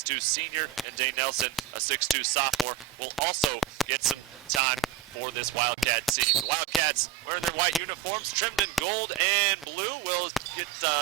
6'2 senior, and Dane Nelson, a 6'2 sophomore, will also get some time for this Wildcat team. The Wildcats wearing their white uniforms, trimmed in gold and blue, will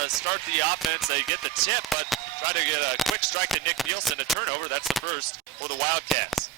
start the offense. They get the tip, but try to get a quick strike to Nick Nielsen, a turnover. That's the first for the Wildcats.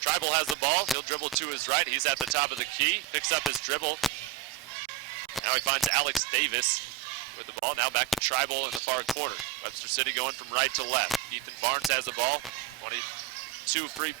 Tribal has the ball. He'll dribble to his right. He's at the top of the key, picks up his dribble. Now he finds Alex Davis with the ball. Now back to Tribal in the far corner. Webster City going from right to left. Ethan Barnes has the ball. 22 free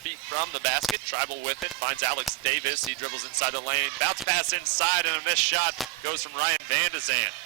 feet from the basket. Tribal with it. Finds Alex Davis. He dribbles inside the lane. Bounce pass inside and a missed shot goes from Ryan Van de Zand.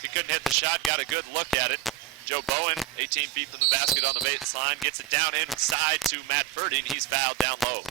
He couldn't hit the shot. Got a good look at it. Joe Bowen, 18 feet from the basket on the baseline, gets it down inside to Matt Purdy, and he's fouled down low.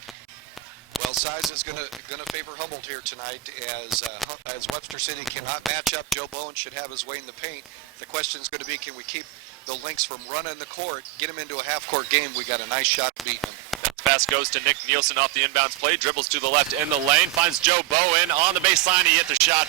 Well, size is going to favor Humboldt here tonight, as Webster City cannot match up. Joe Bowen should have his way in the paint. The question is going to be, can we keep the Lynx from running the court, get him into a half-court game? We got a nice shot beating him. That pass goes to Nick Nielsen off the inbounds play, dribbles to the left in the lane, finds Joe Bowen on the baseline. He hit the shot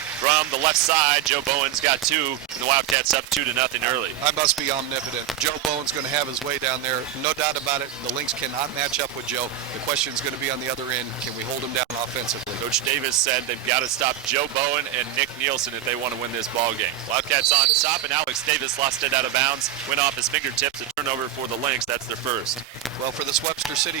from the left side. Joe Bowen's got two, and the Wildcats up 2-0 early. I must be omnipotent. Joe Bowen's going to have his way down there, no doubt about it. The Lynx cannot match up with Joe. The question is going to be on the other end, can we hold him down offensively? Coach Davis said they've got to stop Joe Bowen and Nick Nielsen if they want to win this ball game. Wildcats on top, and Alex Davis lost it out of bounds, went off his fingertips, a turnover for the Lynx. That's their first. Well, for this Webster City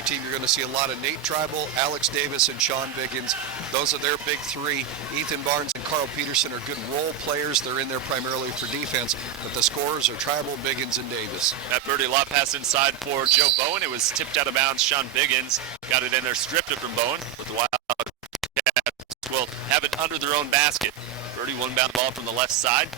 team, you're going to see a lot of Nate Tribal, Alex Davis, and Sean Biggins. Those are their big three. Ethan Barnes and Carl Peterson are good role players. They're in there primarily for defense, but the scorers are Tribal, Biggins, and Davis. That birdie lob pass inside for Joe Bowen. It was tipped out of bounds. Sean Biggins got it in there, stripped it from Bowen, but the Wildcats will have it under their own basket. Birdie one-bound ball from the left side.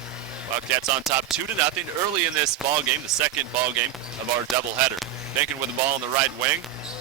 Wildcats on top 2-0 early in this ball game, the second ball game of our doubleheader. Bacon with the ball on the right wing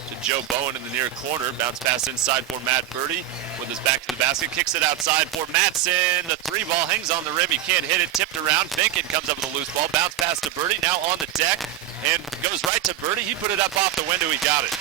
to Joe Bowen in the near corner. Bounce pass inside for Matt Purdy with his back to the basket. Kicks it outside for Matson. The three ball hangs on the rim. He can't hit it. Tipped around. Bacon comes up with a loose ball. Bounce pass to Purdy. Now on the deck and goes right to Purdy. He put it up off the window. He got it.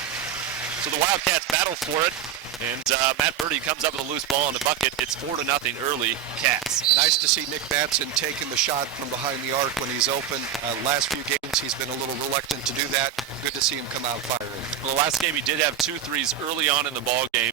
So the Wildcats battle for it. And Matt Purdy comes up with a loose ball on the bucket. It's 4-0 early Cats. Nice to see Nick Matson taking the shot from behind the arc when he's open. Last few games he's been a little reluctant to do that. Good to see him come out firing. Well, the last game he did have 2 threes early on in the ball game,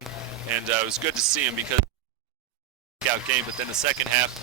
and it was good to see him because out game, but then the second half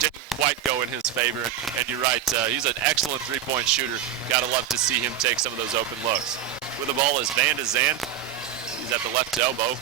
didn't quite go in his favor. And you're right, he's an excellent three-point shooter. Gotta love to see him take some of those open looks. With the ball is Van de Zand. He's at the left elbow.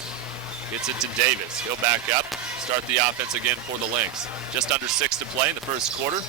Gets it to Davis. He'll back up. Start the offense again for the Lynx. Just under 6 to play in the first quarter.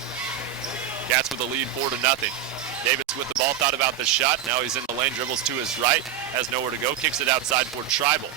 Cats with the lead 4-0. Davis with the ball, thought about the shot. Now he's in the lane, dribbles to his right. Has nowhere to go. Kicks it outside for Tribal.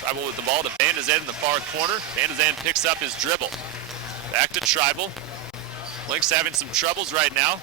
Tribal with the ball to Van de Zand in the far corner. Van de Zand picks up his dribble. Back to Tribal. Lynx having some troubles right now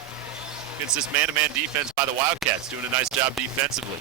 against this man-to-man defense by the Wildcats. Doing a nice job defensively.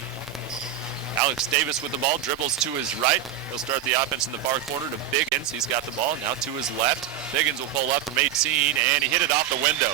Alex Davis with the ball, dribbles to his right. He'll start the offense in the far corner to Biggins. He's got the ball now to his left. Biggins will pull up from 18, and he hit it off the window.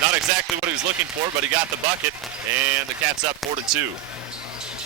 Not exactly what he was looking for, but he got the bucket, and the Cats up 4-2.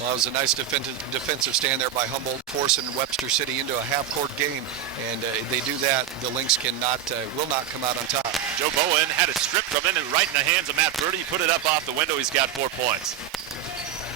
Well, that was a nice defensive stand there by Humboldt, forcing Webster City into a half-court game, and they do that. The Lynx will not come out on top. Joe Bowen had it stripped from him and right in the hands of Matt Purdy. He put it up off the window. He's got 4 points.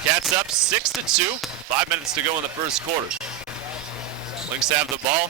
Cats up 6-2. 5 minutes to go in the first quarter. Lynx have the ball,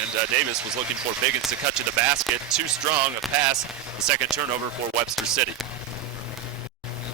and Davis was looking for Biggins to cut to the basket. Too strong a pass. The second turnover for Webster City.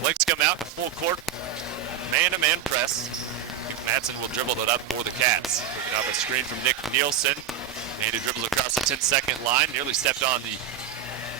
Lynx come out full court, man-to-man press. Matson will dribble it up for the Cats. Looking off a screen from Nick Nielsen, and he dribbles across the 10-second line. Nearly stepped on the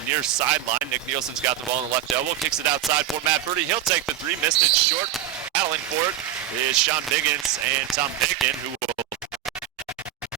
near sideline. Nick Nielsen's got the ball on the left elbow, kicks it outside for Matt Purdy. He'll take the three, missed it short. Battling for it is Sean Biggins and Tom Bacon, who will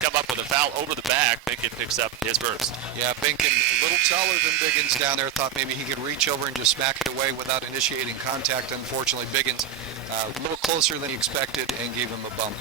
come up with a foul over the back. Bacon picks up his first. Yeah, Bacon a little taller than Biggins down there. Thought maybe he could reach over and just smack it away without initiating contact. Unfortunately, Biggins a little closer than he expected and gave him a bump.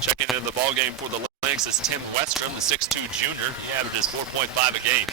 Checking into the ball game for the Lynx is Tim Westrom, the 6'2 junior. He averages 4.5 a game.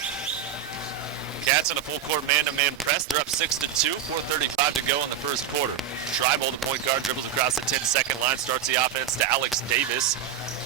Cats in a full court man-to-man press. They're up 6-2, 4:35 to go in the first quarter. Tribal, the point guard, dribbles across the 10-second line, starts the offense to Alex Davis.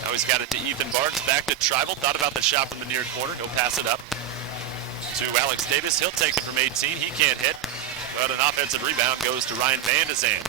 Now he's got it to Ethan Barnes, back to Tribal. Thought about the shot from the near corner. He'll pass it up to Alex Davis. He'll take it from 18. He can't hit, but an offensive rebound goes to Ryan Van de Zand.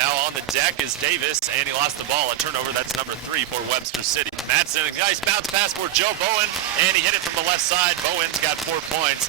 Now on the deck is Davis, and he lost the ball. A turnover, that's number 3 for Webster City. Madsen, a nice bounce pass for Joe Bowen, and he hit it from the left side. Bowen's got 4 points,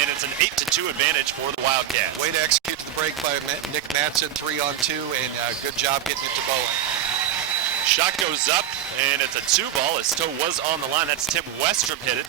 and it's an 8-2 advantage for the Wildcats. Way to execute the break by Nick Madsen, 3-on-2, and good job getting it to Bowen. Shot goes up, and it's a 2 ball. His toe was on the line. That's Tim Westrom hit it.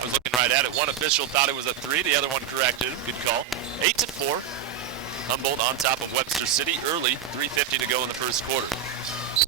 I was looking right at it. One official thought it was a 3. The other one corrected him. Good call. 8-4. Humboldt on top of Webster City early. 3:50 to go in the first quarter.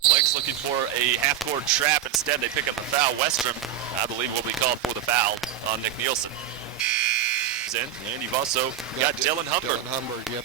Lynx looking for a half-court trap. Instead, they pick up the foul. Westrom, I believe, will be called for the foul on Nick Nielsen. And you've also got Dylan Humber. Dylan Humber, yep.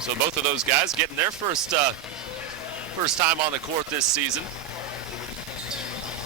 So both of those guys getting their first time on the court this season.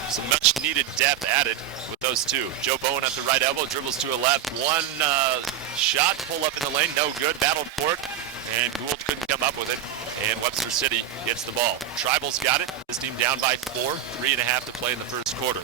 Some much-needed depth added with those two. Joe Bowen at the right elbow, dribbles to a left. One shot, pull up in the lane, no good. Battled for it, and Gould couldn't come up with it. And Webster City gets the ball. Tribal's got it. This team down by 4, 3.5 to play in the first quarter.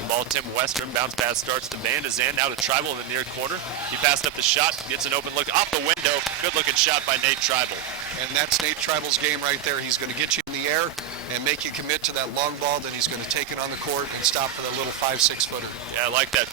The ball, Tim Westrom, bounce pass starts to Van de Zand, now to Tribal in the near corner. He passed up the shot, gets an open look off the window. Good looking shot by Nate Tribal. And that's Nate Tribal's game right there. He's going to get you in the air and make you commit to that long ball. Then he's going to take it on the court and stop for that little 5-6 footer. Yeah, I like that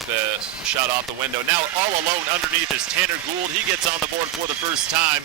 shot off the window. Now all alone underneath is Tanner Gould. He gets on the board for the first time,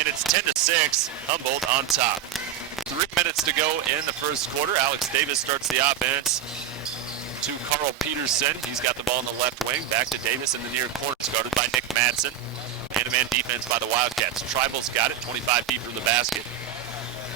and it's 10-6. Humboldt on top. 3 minutes to go in the first quarter. Alex Davis starts the offense to Carl Peterson. He's got the ball in the left wing. Back to Davis in the near corner, guarded by Nick Madsen. Man-to-man defense by the Wildcats. Tribal's got it, 25 feet from the basket.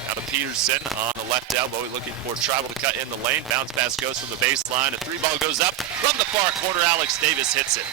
Now to Peterson on the left elbow, looking for Tribal to cut in the lane. Bounce pass goes from the baseline. A 3-ball goes up from the far corner. Alex Davis hits it.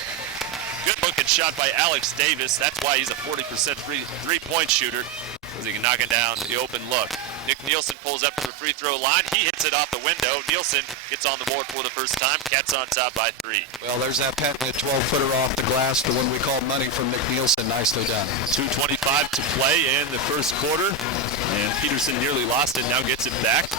Good looking shot by Alex Davis. That's why he's a 40% three-point shooter, because he can knock it down the open look. Nick Nielsen pulls up to the free throw line. He hits it off the window. Nielsen gets on the board for the first time. Cats on top by 3. Well, there's that patented 12-footer off the glass, the one we call money from Nick Nielsen. Nicely done. 2:25 to play in the first quarter. And Peterson nearly lost it. Now gets it back.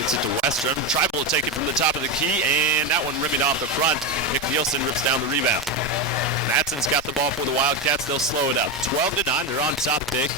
Gets it to Westrom. Tribal will take it from the top of the key, and that one rimming off the front. Nick Nielsen rips down the rebound. Madsen's got the ball for the Wildcats. They'll slow it up. 12-9. They're on top big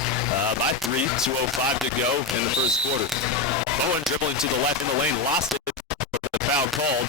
by 3. 2:05 to go in the first quarter. Bowen dribbling to the left in the lane. Lost it. The foul called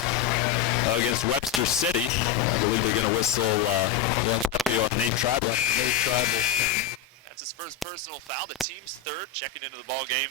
against Webster City. I believe they're going to whistle on Nate Tribal. Nate Tribal. That's his first personal foul. The team's third. Checking into the ball game,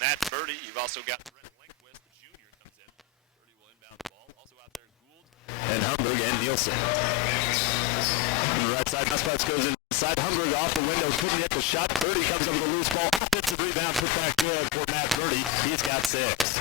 Matt Birdie. You've also got Brent Lindquist, the junior, comes in. Birdie will inbound the ball. Also out there, Gould and Humberg and Nielsen. On the right side, Nussbach goes inside. Humberg off the window, couldn't hit the shot. Birdie comes up with a loose ball. Offensive rebound, put back good for Matt Birdie. He's got 6.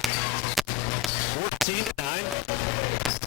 14-9.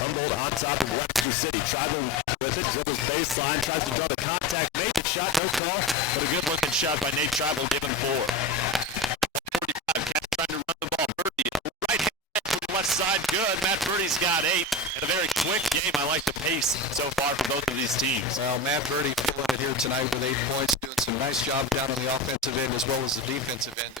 Humboldt on top of Webster City. Tribal with it, dribbles baseline, tries to draw the contact, made the shot, no call, but a good looking shot by Nate Tribal, given 4. 45, Cats trying to run the ball. Birdie, right hand from the left side, good. Matt Birdie's got 8. And a very quick game. I like the pace so far for both of these teams. Well, Matt Birdie feeling it here tonight with 8 points, doing some nice job down on the offensive end as well as the defensive end. The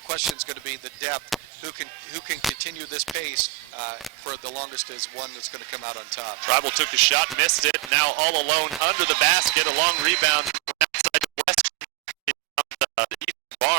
question is going to be the depth. Who can continue this pace for the longest is one that's going to come out on top. Tribal took the shot, missed it. Now all alone under the basket. A long rebound outside the west. Barn.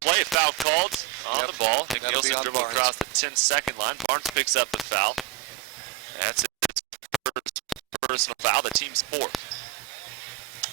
Play, foul called on the ball. Nick Nielsen dribbled across the 10-second line. Barnes picks up the foul. That's his first personal foul. The team's 4th.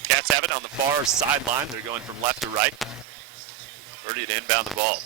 Cats have it on the far sideline. They're going from left to right. Birdie to inbound the ball.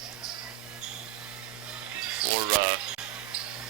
For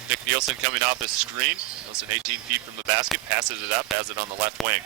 Nick Nielsen coming off the screen. Nielsen 18 feet from the basket. Passes it up. Has it on the left wing.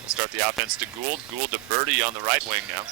We'll start the offense to Gould. Gould to Birdie on the right wing now.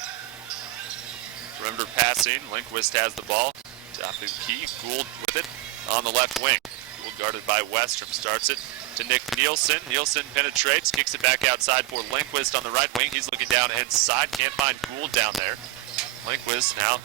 Perimeter passing. Lindquist has the ball. Top of the key. Gould with it on the left wing. Gould guarded by Westrom. Starts it to Nick Nielsen. Nielsen penetrates. Kicks it back outside for Lindquist on the right wing. He's looking down inside. Can't find Gould down there. Lindquist now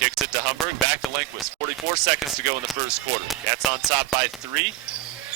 kicks it to Humberg. Back to Lindquist. 44 seconds to go in the first quarter. Cats on top by 3.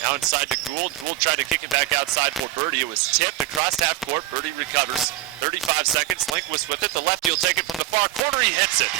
Now inside to Gould. Gould tried to kick it back outside for Birdie. It was tipped across half court. Birdie recovers. 35 seconds. Lindquist with it. The lefty will take it from the far corner. He hits it.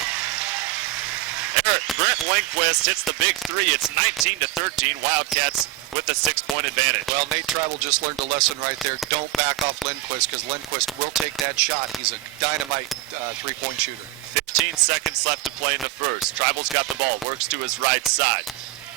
Brent Lindquist hits the big three. It's 19-13. Wildcats with the 6-point advantage. Well, Nate Tribal just learned a lesson right there. Don't back off Lindquist, because Lindquist will take that shot. He's a dynamite three-point shooter. 15 seconds left to play in the first. Tribal's got the ball, works to his right side.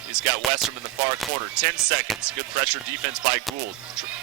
He's got Western in the far corner. 10 seconds. Good pressure defense by Gould.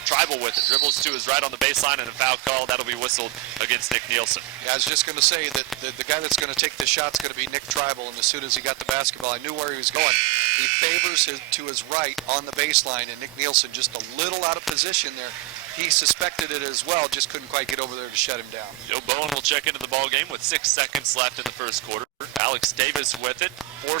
Tribal with it. Dribbles to his right on the baseline, and a foul call. That'll be whistled against Nick Nielsen. Yeah, I was just going to say that the guy that's going to take the shot's going to be Nick Tribal, and as soon as he got the basketball, I knew where he was going. He favors to his right on the baseline, and Nick Nielsen just a little out of position there. He suspected it as well, just couldn't quite get over there to shut him down. Joe Bowen will check into the ball game with 6 seconds left in the first quarter. Alex Davis with it. 4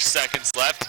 seconds left.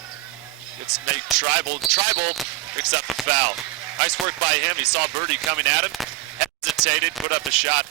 It's Nate Tribal. Tribal picks up the foul. Nice work by him. He saw Birdie coming at him, hesitated, put up a shot,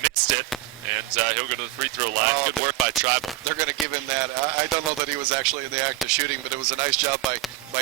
missed it, and he'll go to the free throw line. Good work by Tribal. They're going to give him that. I don't know that he was actually in the act of shooting, but it was a nice job by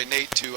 Nate to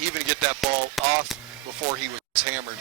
even get that ball off before he was hammered.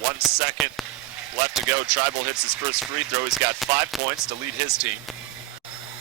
1 second left to go. Tribal hits his first free throw. He's got 5 points to lead his team.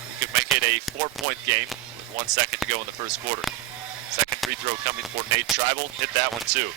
He could make it a 4-point game with 1 second to go in the first quarter. Second free throw coming for Nate Tribal. Hit that one too.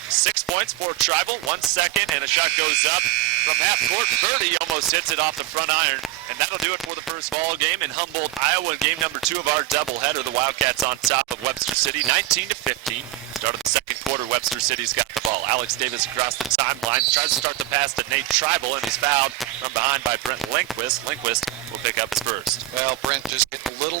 6 points for Tribal. 1 second, and a shot goes up from half court. Birdie almost hits it off the front iron, and that'll do it for the first ball game in Humboldt, Iowa. Game number 2 of our doubleheader. The Wildcats on top of Webster City, 19-15. Start of the second quarter, Webster City's got the ball. Alex Davis across the timeline, tries to start the pass to Nate Tribal, and he's fouled from behind by Brent Lindquist. Lindquist will pick up his first. Well, Brent just getting a little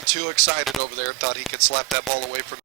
too excited over there. Thought he could slap that ball away from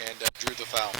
and drew the foul.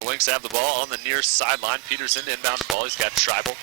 The Lynx have the ball on the near sideline. Peterson inbound the ball. He's got Tribal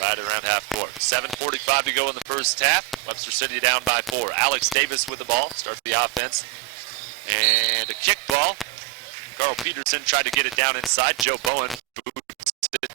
right around half court. 7:45 to go in the first half. Webster City down by 4. Alex Davis with the ball. Starts the offense. And a kick ball. Carl Peterson tried to get it down inside. Joe Bowen boots it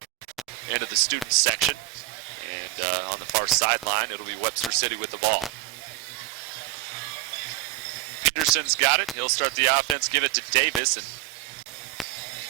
into the student section. And on the far sideline, it'll be Webster City with the ball. Peterson's got it. He'll start the offense, give it to Davis, and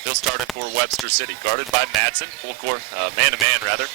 he'll start it for Webster City. Guarded by Madsen, full court, man-to-man rather,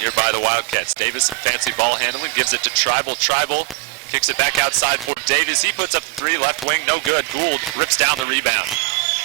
here by the Wildcats. Davis, some fancy ball handling, gives it to Tribal. Tribal kicks it back outside for Davis. He puts up the 3, left wing, no good. Gould rips down the rebound.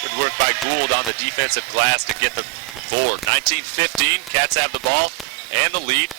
Good work by Gould on the defensive glass to get the board. 19-15, Cats have the ball and the lead.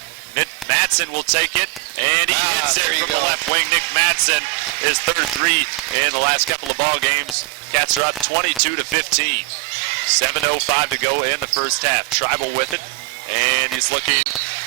Madsen will take it, and he hits it from the left wing. Nick Madsen, his third 3 in the last couple of ball games. Cats are up 22-15. 7:05 to go in the first half. Tribal with it, and he's looking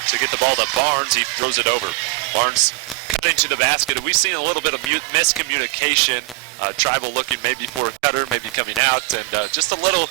to get the ball to Barnes. He throws it over. Barnes cutting to the basket. We've seen a little bit of miscommunication. Tribal looking maybe for a cutter, maybe coming out, and just a little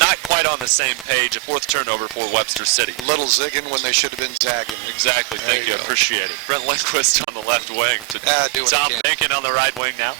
not quite on the same page. A 4th turnover for Webster City. Little zigging when they should have been zagging. Exactly. Thank you. Appreciate it. Brent Lindquist on the left wing to Tom Lincoln on the right wing now.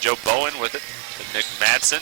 Joe Bowen with it to Nick Madsen.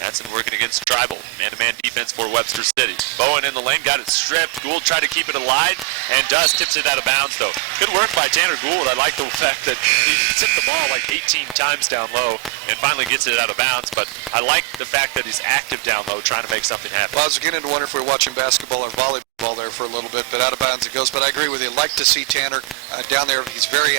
Madsen working against Tribal. Man-to-man defense for Webster City. Bowen in the lane, got it stripped. Gould tried to keep it alive, and does. Tips it out of bounds, though. Good work by Tanner Gould. I like the fact that he tipped the ball like 18 times down low and finally gets it out of bounds, but I like the fact that he's active down low, trying to make something happen. Well, I was beginning to wonder if we were watching basketball or volleyball there for a little bit, but out of bounds it goes. But I agree with you. Like to see Tanner down there. He's very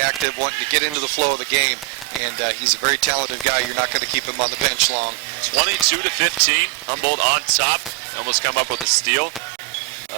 active, wanting to get into the flow of the game, and he's a very talented guy. You're not going to keep him on the bench long. 22-15. Humboldt on top. Almost come up with a steal.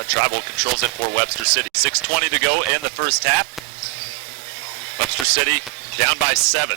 Tribal controls it for Webster City. 6:20 to go in the first half. Webster City down by 7.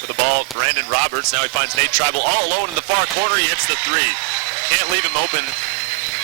With the ball, Brandon Roberts. Now he finds Nate Tribal all alone in the far corner. He hits the 3. Can't leave him open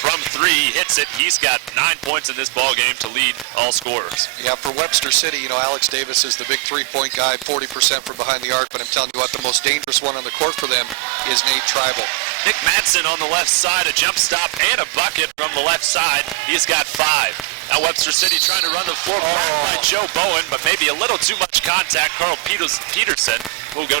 from 3. He hits it. He's got 9 points in this ball game to lead all scorers. Yeah, for Webster City, Alex Davis is the big 3-point guy, 40% from behind the arc, but I'm telling you what, the most dangerous one on the court for them is Nate Tribal. Nick Madsen on the left side, a jump stop and a bucket from the left side. He's got 5. Now Webster City trying to run the floor by Joe Bowen, but maybe a little too much contact. Carl Peterson will go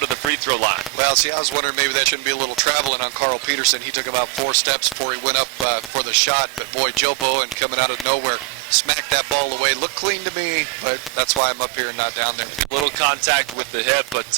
to the free throw line. Well, see, I was wondering maybe that shouldn't be a little traveling on Carl Peterson. He took about 4 steps before he went up for the shot, but boy, Joe Bowen coming out of nowhere, smacked that ball away. Looked clean to me, but that's why I'm up here and not down there. A little contact with the hip, but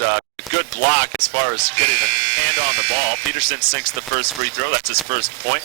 good block as far as getting a hand on the ball. Peterson sinks the first free throw. That's his first point.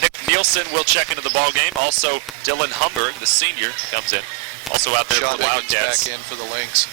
Nick Nielsen will check into the ball game. Also, Dylan Humberg, the senior, comes in. Also out there Sean for the Higgins Wildcats. back in for the Lynx.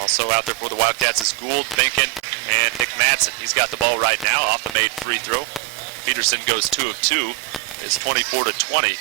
Also out there for the Wildcats is Gould, Binkin, and Nick Madsen. He's got the ball right now off the made free throw. Peterson goes 2 of 2. It's 24-20.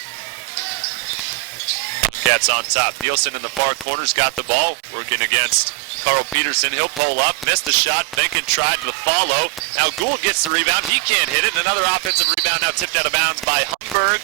Wildcats on top. Nielsen in the far corner's got the ball, working against Carl Peterson. He'll pull up, missed the shot. Binkin tried to follow. Now Gould gets the rebound. He can't hit it. Another offensive rebound now tipped out of bounds by Humboldt.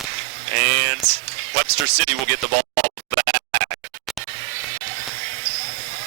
And Webster City will get the ball back.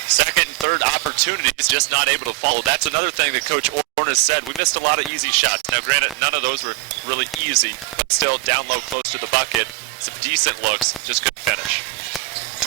Second and third opportunities, just not able to follow. That's another thing that Coach Orn has said. We missed a lot of easy shots. Now, granted, none of those were really easy, but still down low close to the bucket. Some decent looks, just couldn't finish.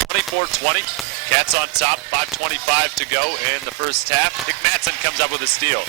24-20, Cats on top, 5:25 to go in the first half. Nick Madsen comes up with a steal.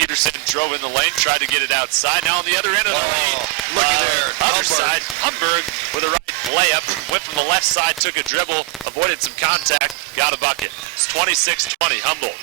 Peterson drove in the lane, tried to get it outside. Now on the other end of the lane, looky there, other side, Humboldt with a right layup, went from the left side, took a dribble, avoided some contact, got a bucket. It's 26-20, Humboldt.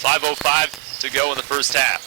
5:05 to go in the first half.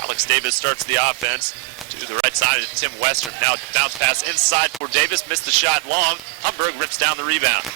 Alex Davis starts the offense to the right side of Tim Western. Now bounce pass inside for Davis, missed the shot long. Humboldt rips down the rebound.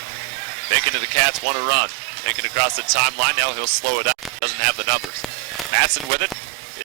Binkin to the Cats, want to run. Binkin across the timeline, now he'll slow it up. Doesn't have the numbers. Madsen with it.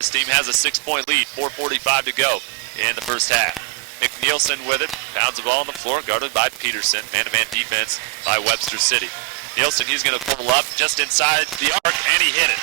His team has a 6-point lead, 4:45 to go in the first half. Nick Nielsen with it, pounds the ball on the floor, guarded by Peterson. Man-to-man defense by Webster City. Nielsen, he's going to pull up just inside the arc, and he hit it.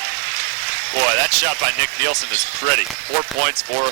Boy, that shot by Nick Nielsen is pretty. 4 points for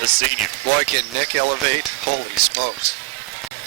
the senior. Boy, can Nick elevate. Holy smokes.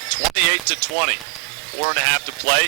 28-20. 4.5 to play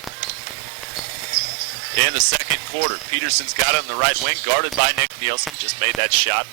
in the second quarter. Peterson's got it in the right wing, guarded by Nick Nielsen. Just made that shot.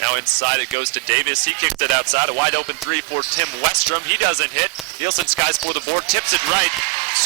Now inside it goes to Davis. He kicks it outside. A wide open three for Tim Westrom. He doesn't hit. Nielsen skies for the board. Tips it right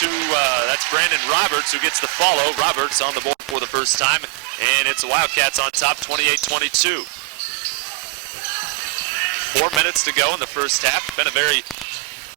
to, that's Brandon Roberts who gets the follow. Roberts on the board for the first time. And it's the Wildcats on top, 28-22. 4 minutes to go in the first half. Been a very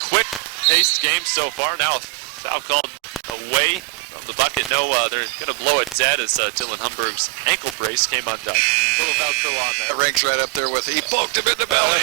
quick-paced game so far. Now a foul called away from the bucket. No, they're going to blow it dead as Dylan Humberg's ankle brace came undone. Little Velcro on there. That ranks right up there with he poked him in the belly.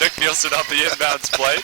Nick Nielsen off the inbounds play.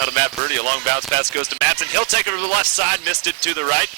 Now to Matt Birdie. A long bounce pass goes to Madsen. He'll take it to the left side. Missed it to the right.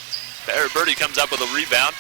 Birdie comes up with a rebound.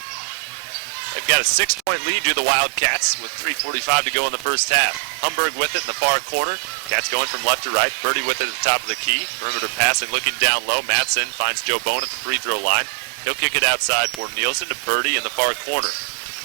They've got a 6-point lead to the Wildcats with 3:45 to go in the first half. Humboldt with it in the far corner. Cats going from left to right. Birdie with it at the top of the key. Perimeter passing, looking down low. Madsen finds Joe Bone at the free throw line. He'll kick it outside for Nielsen to Birdie in the far corner.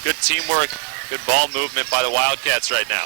Good teamwork, good ball movement by the Wildcats right now.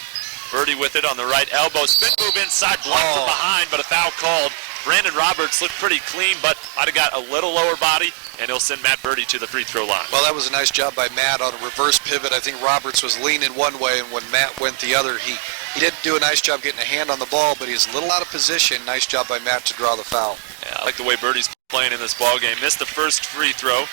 Birdie with it on the right elbow. Spin move inside, blocked from behind, but a foul called. Brandon Roberts looked pretty clean, but might have got a little lower body, and he'll send Matt Birdie to the free throw line. Well, that was a nice job by Matt on a reverse pivot. I think Roberts was leaning one way, and when Matt went the other, he didn't do a nice job getting a hand on the ball, but he's a little out of position. Nice job by Matt to draw the foul. Yeah, I like the way Birdie's playing in this ball game. Missed the first free throw.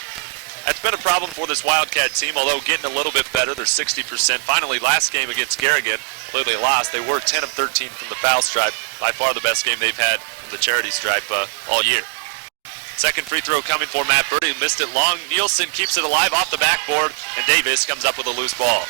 That's been a problem for this Wildcat team, although getting a little bit better. They're 60%. Finally, last game against Garrigan, although they lost, they were 10 of 13 from the foul stripe. By far the best game they've had from the charity stripe all year. Second free throw coming for Matt Birdie. Missed it long. Nielsen keeps it alive off the backboard, and Davis comes up with a loose ball.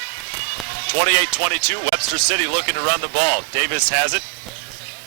28-22, Webster City looking to run the ball. Davis has it.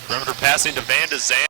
Perimeter passing to Van de Zan.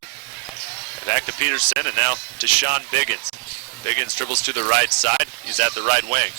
Back to Peterson, and now to Sean Biggins. Biggins dribbles to the right side. He's at the right wing.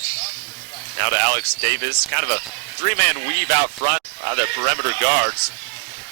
Now to Alex Davis. Kind of a three-man weave out front by the perimeter guards.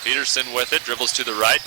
Peterson with it, dribbles to the right.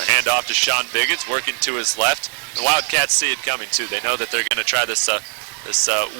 A handoff to Sean Biggins, working to his left. The Wildcats see it coming too. They know that they're going to try this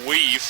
weave.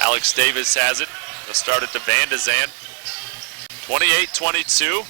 Alex Davis has it. They'll start it to Van de Zan. 28-22.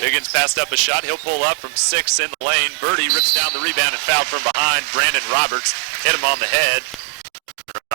Biggins passed up a shot. He'll pull up from 6 in the lane. Birdie rips down the rebound and fouled from behind. Brandon Roberts hit him on the head.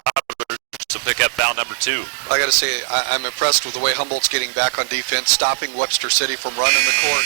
Roberts will pick up foul number 2. I got to say, I'm impressed with the way Humboldt's getting back on defense, stopping Webster City from running the court.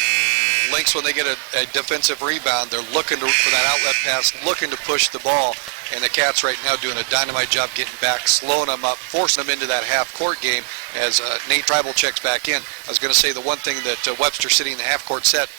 Lynx, when they get a defensive rebound, they're looking for that outlet pass, looking to push the ball. And the Cats right now doing a dynamite job getting back, slowing them up, forcing them into that half-court game as Nate Tribal checks back in. I was going to say the one thing that Webster City in the half-court set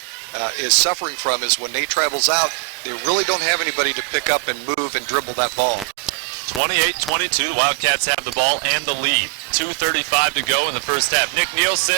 is suffering from is when Nate Tribal's out, they really don't have anybody to pick up and move and dribble that ball. 28-22, the Wildcats have the ball and the lead. 2:35 to go in the first half. Nick Nielsen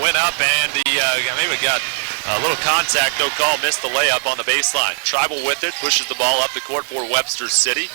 went up, and maybe got A little contact, no call, missed the layup on the baseline. Tribal with it, pushes the ball up the court for Webster City.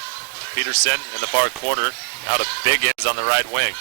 Peterson in the far corner, out of Biggins on the right wing.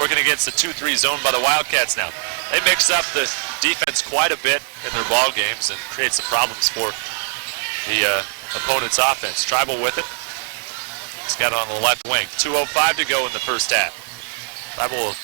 Working against the 2-3 zone by the Wildcats now. They mix up the defense quite a bit in their ball games and create some problems for the opponent's offense. Tribal with it. He's got it on the left wing. 2:05 to go in the first half. Tribal will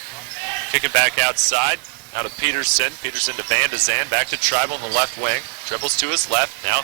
kick it back outside. Now to Peterson. Peterson to Van de Zan. Back to Tribal in the left wing. Dribbles to his left. Now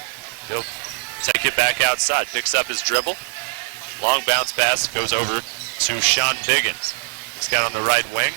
he'll take it back outside. Picks up his dribble. Long bounce pass goes over to Sean Biggins. He's got on the right wing.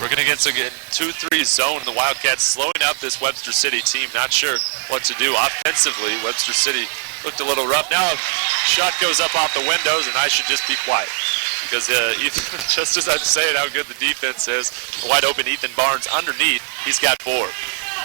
Working against a 2-3 zone. The Wildcats slowing up this Webster City team. Not sure what to do offensively. Webster City looked a little rough. Now a shot goes up off the windows, and I should just be quiet. Because just as I'm saying how good the defense is, wide open Ethan Barnes underneath, he's got 4.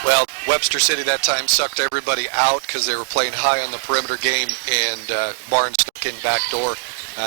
Well, Webster City that time sucked everybody out because they were playing high on the perimeter game, and Barnes stuck in back door.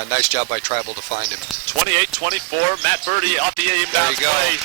Nice job by Tribal to find him. 28-24, Matt Birdie off the inbound play.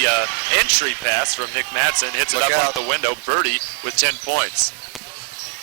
The entry pass from Nick Madsen hits it up off the window. Birdie with 10 points.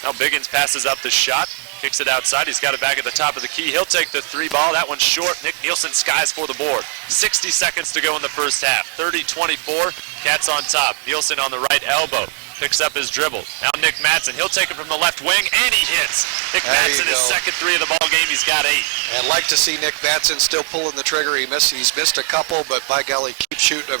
Now Biggins passes up the shot. Kicks it outside. He's got it back at the top of the key. He'll take the 3 ball. That one's short. Nick Nielsen skies for the board. 60 seconds to go in the first half. 30-24. Cats on top. Nielsen on the right elbow. Picks up his dribble. Now Nick Madsen. He'll take it from the left wing, and he hits. Nick Madsen, his second 3 of the ball game. He's got 8. And like to see Nick Madsen still pulling the trigger. He's missed a couple, but by golly, keep shooting them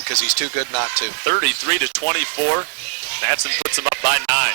because he's too good not to. 33-24. Madsen puts him up by 9.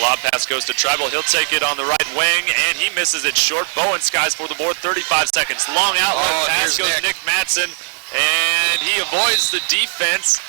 Lob pass goes to Tribal. He'll take it on the right wing, and he misses it short. Bowen skies for the board. 35 seconds. Long outlet pass goes Nick Madsen, and he avoids the defense.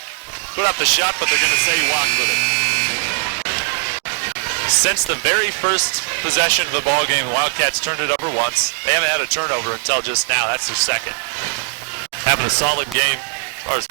Put up the shot, but they're going to say he walked with it. Since the very first possession of the ball game, the Wildcats turned it over once. They haven't had a turnover until just now. That's their second. Having a solid game as far as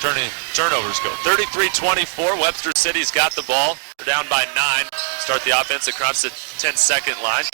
turnovers go. 33-24. Webster City's got the ball. They're down by 9. Start the offense across the 10-second line.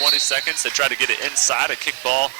20 seconds. They try to get it inside. A kick ball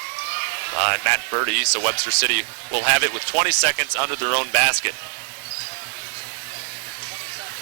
by Matt Birdie. So Webster City will have it with 20 seconds under their own basket.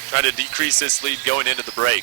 Try to decrease this lead going into the break.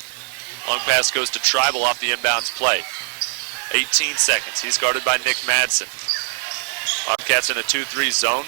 Long pass goes to Tribal off the inbounds play. 18 seconds. He's guarded by Nick Madsen. Wildcats in a 2-3 zone.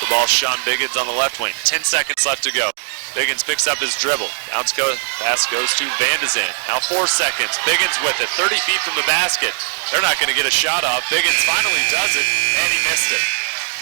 The ball, Sean Biggins on the left wing. 10 seconds left to go. Biggins picks up his dribble. Pass goes to Van de Zan. Now 4 seconds. Biggins with it. 30 feet from the basket. They're not going to get a shot off. Biggins finally does it, and he missed it.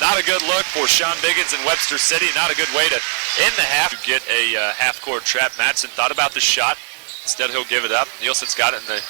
Not a good look for Sean Biggins in Webster City. Not a good way to end the half. Get a half-court trap. Madsen thought about the shot. Instead, he'll give it up. Nielsen's got it in the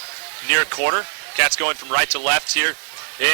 near corner. Cats going from right to left here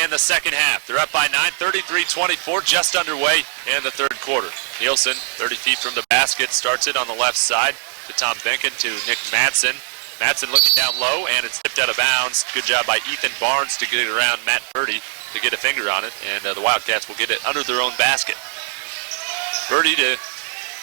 in the second half. They're up by 9, 33-24, just underway in the third quarter. Nielsen, 30 feet from the basket, starts it on the left side to Tom Benkin to Nick Madsen. Madsen looking down low, and it's tipped out of bounds. Good job by Ethan Barnes to get it around Matt Birdie to get a finger on it, and the Wildcats will get it under their own basket. Birdie to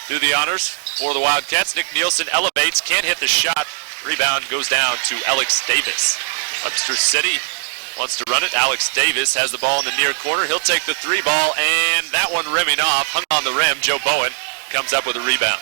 do the honors for the Wildcats. Nick Nielsen elevates, can't hit the shot. Rebound goes down to Alex Davis. Webster City wants to run it. Alex Davis has the ball in the near corner. He'll take the 3 ball, and that one rimming off. Hung on the rim. Joe Bowen comes up with a rebound.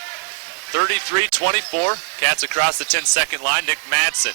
33-24. Cats across the 10-second line. Nick Madsen.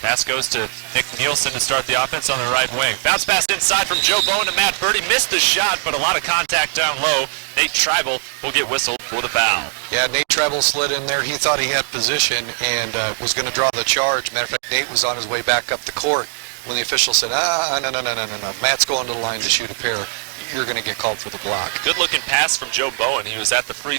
Pass goes to Nick Nielsen to start the offense on the right wing. Bounce pass inside from Joe Bowen to Matt Birdie. Missed the shot, but a lot of contact down low. Nate Tribal will get whistled for the foul. Yeah, Nate Tribal slid in there. He thought he had position and was going to draw the charge. Matter of fact, Nate was on his way back up the court when the official said, no. Matt's going to the line to shoot a pair. You're going to get called for the block. Good looking pass from Joe Bowen. He was at the free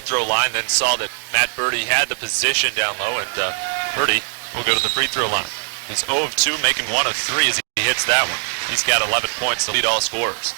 throw line, then saw that Matt Birdie had the position down low, and Birdie will go to the free throw line. He's 0 of 2, making 1 of 3 as he hits that one. He's got 11 points to lead all scorers.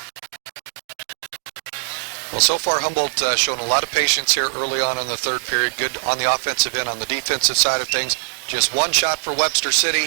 Well, so far Humboldt shown a lot of patience here early on in the third period. Good on the offensive end. On the defensive side of things, just 1 shot for Webster City,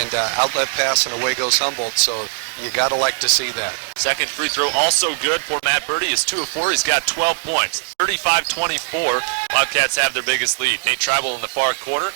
and outlet pass, and away goes Humboldt. So you got to like to see that. Second free throw also good for Matt Birdie. He's 2 of 4. He's got 12 points. 35-24. Wildcats have their biggest lead. Nate Tribal in the far corner.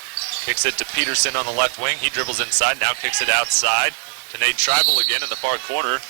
Kicks it to Peterson on the left wing. He dribbles inside, now kicks it outside to Nate Tribal again in the far corner.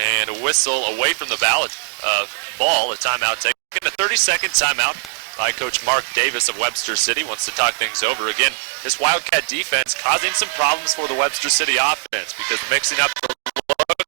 And a whistle away from the ball ball. A timeout taken. A 30-second timeout by Coach Mark Davis of Webster City. Wants to talk things over. Again, this Wildcat defense causing some problems for the Webster City offense because mixing up the looks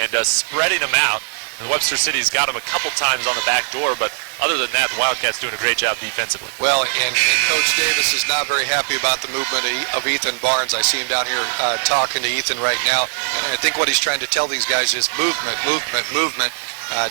and spreading them out. And Webster City's got them a couple times on the back door, but other than that, the Wildcats doing a great job defensively. Well, and Coach Davis is not very happy about the movement of Ethan Barnes. I see him down here talking to Ethan right now, and I think what he's trying to tell these guys is movement, movement, movement.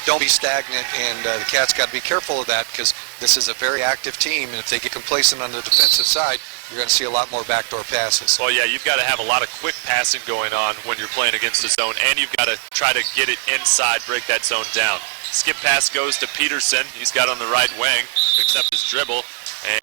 Don't be stagnant, and the Cats got to be careful of that because this is a very active team, and if they get complacent on the defensive side, you're going to see a lot more backdoor passes. Well, yeah, you've got to have a lot of quick passing going on when you're playing against a zone, and you've got to try to get it inside, break that zone down. Skip pass goes to Peterson. He's got on the right wing, picks up his dribble,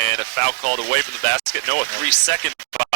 and a foul called away from the basket. No, a 3-second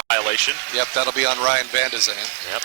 violation. Yep, that'll be on Ryan Van de Zand. Yep.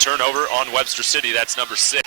Turnover on Webster City. That's number 6.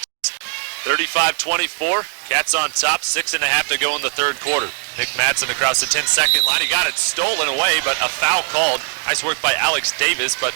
35-24. Cats on top. 6.5 to go in the third quarter. Nick Madsen across the 10-second line. He got it stolen away, but a foul called. Nice work by Alex Davis, but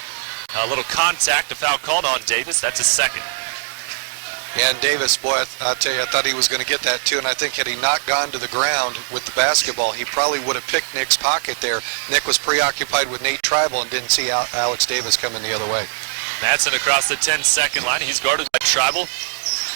a little contact. A foul called on Davis. That's a second. Yeah, and Davis, boy, I'll tell you, I thought he was going to get that too, and I think had he not gone to the ground with the basketball, he probably would have picked Nick's pocket there. Nick was preoccupied with Nate Tribal and didn't see Alex Davis coming the other way. Madsen across the 10-second line. He's guarded by Tribal.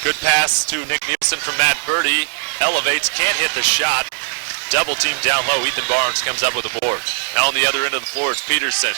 Good pass to Nick Nielsen from Matt Birdie. Elevates, can't hit the shot. Double team down low. Ethan Barnes comes up with a board. Now on the other end of the floor, it's Peterson.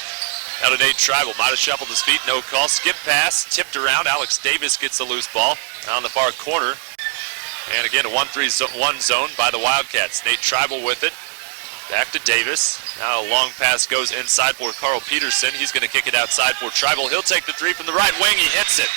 Out of Nate Tribal. Might have shuffled his feet. No call. Skip pass. Tipped around. Alex Davis gets the loose ball. Now on the far corner. And again, a 1-3-1 zone by the Wildcats. Nate Tribal with it. Back to Davis. Now a long pass goes inside for Carl Peterson. He's going to kick it outside for Tribal. He'll take the three from the right wing. He hits it.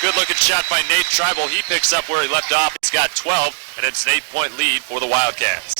Good looking shot by Nate Tribal. He picks up where he left off. He's got 12, and it's an 8-point lead for the Wildcats.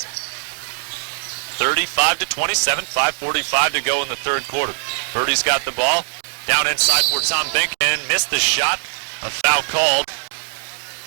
35-27, 5:45 to go in the third quarter. Birdie's got the ball. Down inside for Tom Binkin. Missed the shot. A foul called.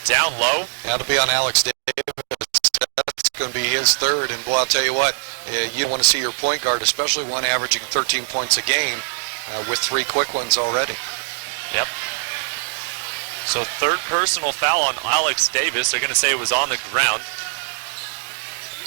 Down low. That'll be on Alex Davis. That's going to be his third. And boy, I'll tell you what, you want to see your point guard, especially one averaging 13 points a game, with 3 quick ones already. Yep. So third personal foul on Alex Davis. They're going to say it was on the ground.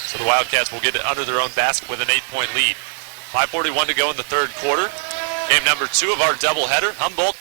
So the Wildcats will get it under their own basket with an 8-point lead. 5:41 to go in the third quarter. Game number 2 of our doubleheader. Humboldt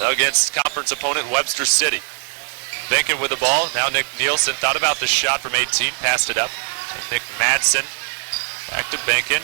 against conference opponent Webster City. Binkin with the ball. Now Nick Nielsen thought about the shot from 18. Passed it up to Nick Madsen. Back to Binkin.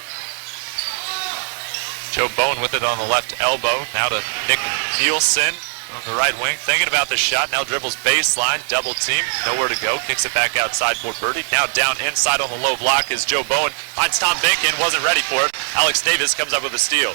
Joe Bowen with it on the left elbow. Now to Nick Nielsen on the right wing. Thinking about the shot. Now dribbles baseline. Double team. Nowhere to go. Kicks it back outside for Birdie. Now down inside on the low block is Joe Bowen. Finds Tom Binkin. Wasn't ready for it. Alex Davis comes up with a steal.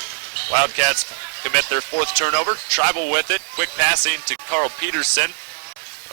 Wildcats commit their 4th turnover. Tribal with it. Quick passing to Carl Peterson.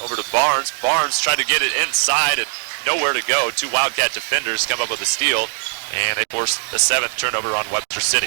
Over to Barnes. Barnes tried to get it inside and nowhere to go. 2 Wildcat defenders come up with a steal, and they force the 7th turnover on Webster City.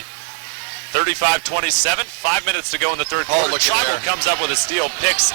35-27, 5 minutes to go in the third quarter. Tribal comes up with a steal, picks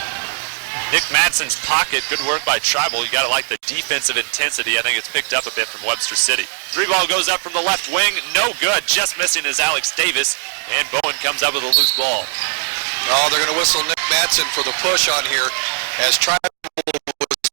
Nick Madsen's pocket. Good work by Tribal. You got to like the defensive intensity. I think it's picked up a bit from Webster City. 3 ball goes up from the left wing. No good. Just missing is Alex Davis, and Bowen comes up with a loose ball. Oh, they're going to whistle Nick Madsen for the push on here as Tribal was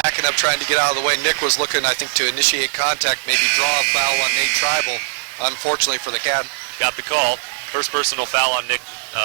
backing up trying to get out of the way. Nick was looking, I think, to initiate contact, maybe draw a foul on Nate Tribal. Unfortunately for the Cat. Got the call. First personal foul on Nick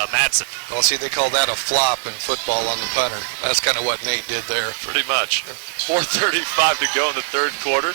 Madsen. Well, see, they call that a flop in football on the punter. That's kind of what Nate did there. Pretty much. 4:35 to go in the third quarter.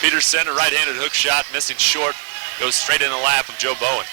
Peterson, a right-handed hook shot, missing short, goes straight in the lap of Joe Bowen.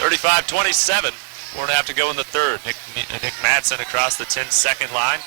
35-27. 4.5 to go in the third. Nick Madsen across the 10-second line.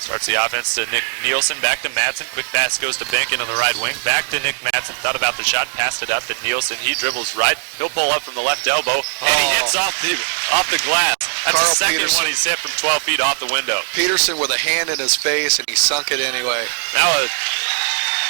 Starts the offense to Nick Nielsen. Back to Madsen. Quick pass goes to Binkin on the right wing. Back to Nick Madsen. Thought about the shot. Passed it up to Nielsen. He dribbles right. He'll pull up from the left elbow. And he hits off the glass. That's the second one he's hit from 12 feet off the window. Peterson with a hand in his face, and he sunk it anyway. Now a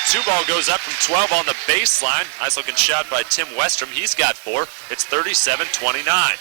2 ball goes up from 12 on the baseline. Nice looking shot by Tim Westrom. He's got 4. It's 37-29.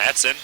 Madsen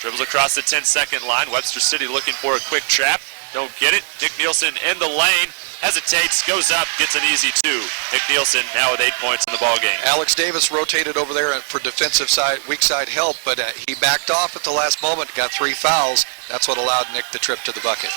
dribbles across the 10-second line. Webster City looking for a quick trap. Don't get it. Nick Nielsen in the lane. Hesitates, goes up, gets an easy 2. Nick Nielsen now with 8 points in the ballgame. Alex Davis rotated over there for defensive side, weak side help, but he backed off at the last moment, got 3 fouls. That's what allowed Nick the trip to the bucket.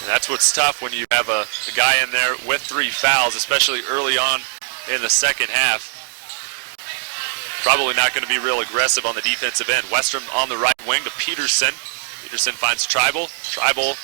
And that's what's tough when you have a guy in there with 3 fouls, especially early on in the second half. Probably not going to be real aggressive on the defensive end. Western on the right wing to Peterson. Peterson finds Tribal. Tribal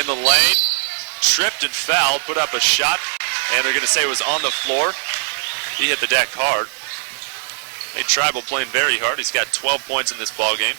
in the lane. Tripped and fouled, put up a shot, and they're going to say it was on the floor. He hit the deck hard. Hey, Tribal playing very hard. He's got 12 points in this ball game.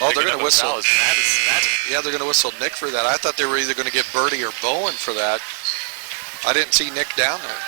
Oh, they're going to whistle. Yeah, they're going to whistle Nick for that. I thought they were either going to get Birdie or Bowen for that. I didn't see Nick down there.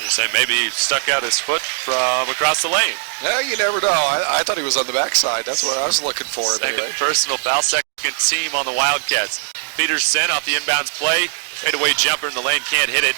You're saying maybe he stuck out his foot from across the lane. Yeah, you never know. I thought he was on the backside. That's what I was looking for. Second anyway. personal foul, second team on the Wildcats. Peterson off the inbounds play. Fadeaway jumper in the lane, can't hit it.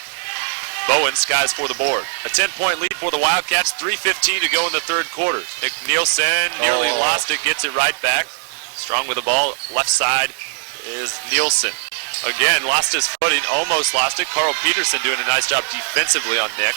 Bowen skies for the board. A 10-point lead for the Wildcats, 3:15 to go in the third quarter. Nick Nielsen nearly lost it, gets it right back. Strong with the ball, left side is Nielsen. Again, lost his footing, almost lost it. Carl Peterson doing a nice job defensively on Nick.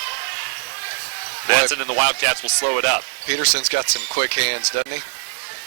Madsen and the Wildcats will slow it up. Peterson's got some quick hands, doesn't he?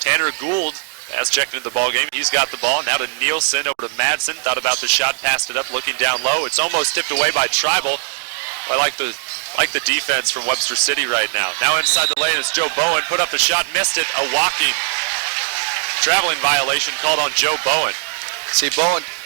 Tanner Gould has checked into the ball game. He's got the ball. Now to Nielsen, over to Madsen. Thought about the shot, passed it up, looking down low. It's almost tipped away by Tribal. I like the defense from Webster City right now. Now inside the lane is Joe Bowen. Put up the shot, missed it. A walking traveling violation called on Joe Bowen. See,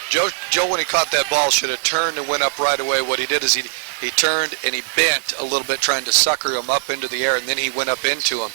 Joe, when he caught that ball, should have turned and went up right away. What he did is he turned and he bent a little bit, trying to sucker him up into the air, and then he went up into him.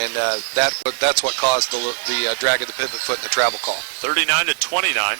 And that's what caused the drag of the pivot foot and the travel call. 39-29.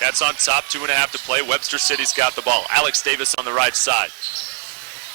Cats on top, 2.5 to play. Webster City's got the ball. Alex Davis on the right side.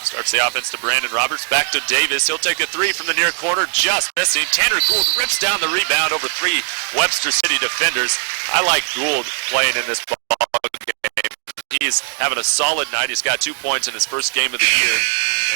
Starts the offense to Brandon Roberts. Back to Davis. He'll take a 3 from the near corner. Just missing. Tanner Gould rips down the rebound over 3 Webster City defenders. I like Gould playing in this ball game. He's having a solid night. He's got 2 points in his first game of the year.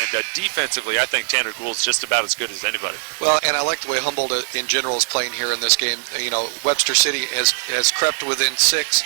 And defensively, I think Tanner Gould's just about as good as anybody. Well, and I like the way Humboldt in general is playing here in this game. You know, Webster City has crept within 6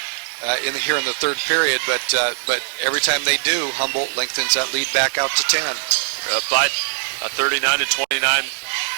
here in the third period, but every time they do, Humboldt lengthens that lead back out to 10. Up by a 39-29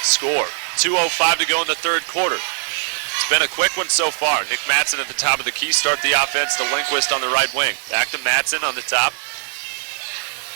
score. 2:05 to go in the third quarter. It's been a quick one so far. Nick Madsen at the top of the key. Start the offense to Lindquist on the right wing. Back to Madsen on the top.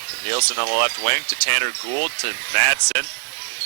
To Nielsen on the left wing. To Tanner Gould. To Madsen.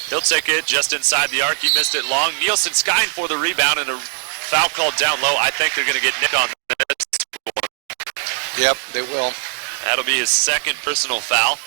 He'll take it just inside the arc. He missed it long. Nielsen skying for the rebound and a foul called down low. I think they're going to get Nick on this one. Yep, they will. That'll be his second personal foul.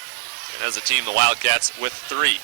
And as a team, the Wildcats with 3.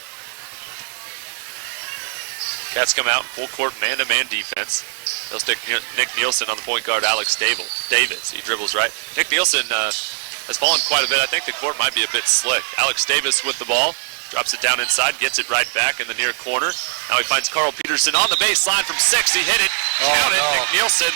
Cats come out in full court man-to-man defense. They'll stick Nick Nielsen on the point guard, Alex Davis. He dribbles right. Nick Nielsen has fallen quite a bit. I think the court might be a bit slick. Alex Davis with the ball. Drops it down inside, gets it right back in the near corner. Now he finds Carl Peterson on the baseline from 6. He hit it. Count it. Nick Nielsen.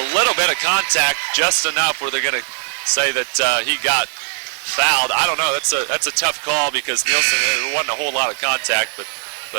A little bit of contact, just enough where they're going to say that he got fouled. I don't know. That's a tough call because Nielsen, there wasn't a whole lot of contact, but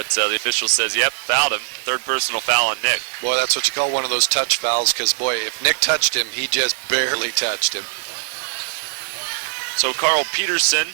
the official says, yep, fouled him. Third personal foul on Nick. Boy, that's what you call one of those touch fouls because, boy, if Nick touched him, he just barely touched him. So Carl Peterson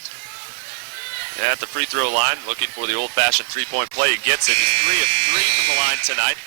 at the free throw line, looking for the old-fashioned three-point play. He gets it. He's 3 of 3 from the line tonight.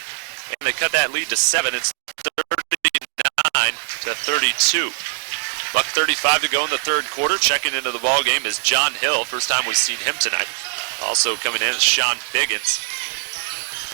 And they cut that lead to 7. It's 39-32. $1:35 to go in the third quarter. Checking into the ball game is John Hill. First time we've seen him tonight. Also coming in is Sean Biggins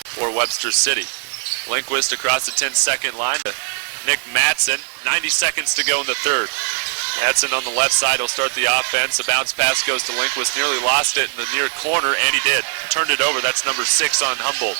for Webster City. Lindquist across the 10-second line to Nick Madsen. 90 seconds to go in the third. Madsen on the left side will start the offense. A bounce pass goes to Lindquist. Nearly lost it in the near corner, and he did. Turned it over. That's number 6 on Humboldt.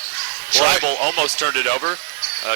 Tribal almost turned it over.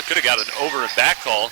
Could have got an over and back call,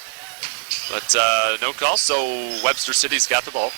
but no call. So Webster City's got the ball.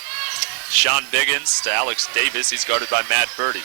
Sean Biggins to Alex Davis. He's guarded by Matt Birdie.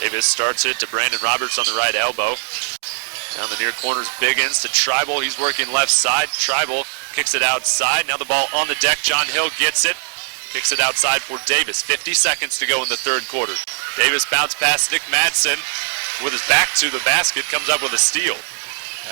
Davis starts it to Brandon Roberts on the right elbow. Down the near corner's Biggins to Tribal. He's working left side. Tribal kicks it outside. Now the ball on the deck. John Hill gets it. Kicks it outside for Davis. 50 seconds to go in the third quarter. Davis bounce past Nick Madsen with his back to the basket. Comes up with a steal.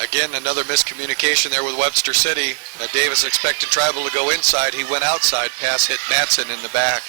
Again, another miscommunication there with Webster City. Davis expected Tribal to go inside. He went outside. Pass hit Madsen in the back.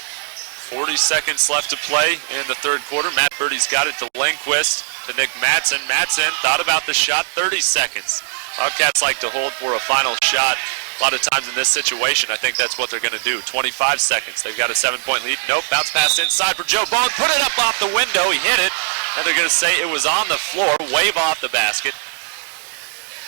40 seconds left to play in the third quarter. Matt Birdie's got it to Lindquist, to Nick Madsen. Madsen thought about the shot, 30 seconds. Wildcats like to hold for a final shot A lot of times in this situation, I think that's what they're going to do. 25 seconds. They've got a 7-point lead. Nope, bounce pass inside for Joe Bowen. Put it up off the window. He hit it. And they're going to say it was on the floor. Wave off the basket.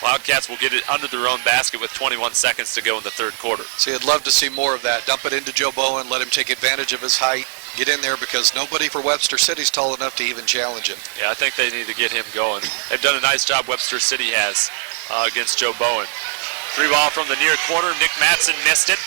Wildcats will get it under their own basket with 21 seconds to go in the third quarter. See, I'd love to see more of that. Dump it into Joe Bowen. Let him take advantage of his height. Get in there because nobody for Webster City's tall enough to even challenge him. Yeah, I think they need to get him going. They've done a nice job, Webster City has, against Joe Bowen. Three ball from the near corner. Nick Matson missed it.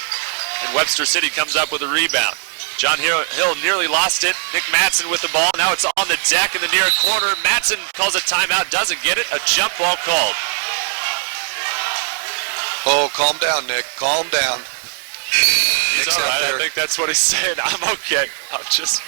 And Webster City comes up with a rebound. John Hill nearly lost it. Nick Matson with the ball. Now it's on the deck in the near corner. Matson calls a timeout, doesn't get it. A jump ball called. Oh, calm down, Nick. Calm down. He's all right. I think that's what he's saying. I'm okay. I'm just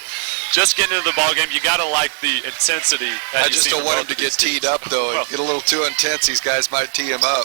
getting into the ball game. You got to like the intensity. I just don't want him to get teed up, though. Well, get a little too intense. These guys might tee him up.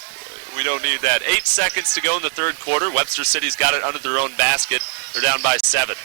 We don't need that. 8 seconds to go in the third quarter. Webster City's got it under their own basket. They're down by 7.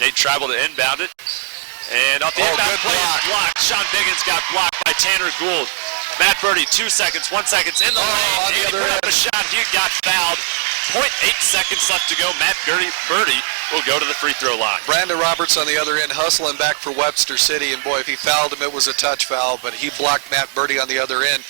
Nate Tribal to inbound it. And off the inbound play is blocked. Sean Biggins got blocked by Tanner Gould. Matt Birdie, 2 seconds, 1 second in the lane. On the other end. Up a shot. He got fouled. 0.8 seconds left to go. Matt Birdie will go to the free throw line. Brandon Roberts on the other end hustling back for Webster City. And boy, if he fouled him, it was a touch foul. But he blocked Matt Birdie on the other end.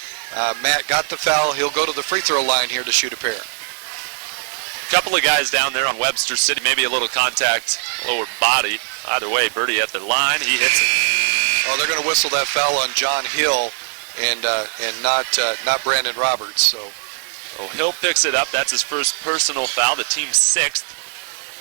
Matt got the foul. He'll go to the free throw line here to shoot a pair. A couple of guys down there on Webster City, maybe a little contact, lower body. Either way, Birdie at the line, he hits it. Oh, they're going to whistle that foul on John Hill and not Brandon Roberts. So Hill picks it up. That's his first personal foul, the team's 6th.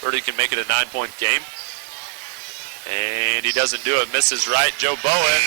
Birdie can make it a 9-point game. And he doesn't do it, misses right. Joe Bowen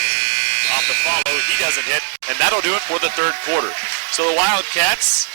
off the follow, he doesn't hit, and that'll do it for the third quarter. So the Wildcats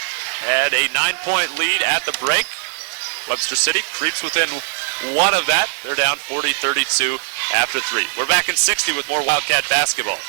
had a 9-point lead at the break. Webster City creeps within one of that. They're down 40-32 after 3. We're back in 60 with more Wildcat basketball.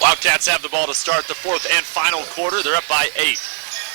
Wildcats have the ball to start the fourth and final quarter. They're up by 8.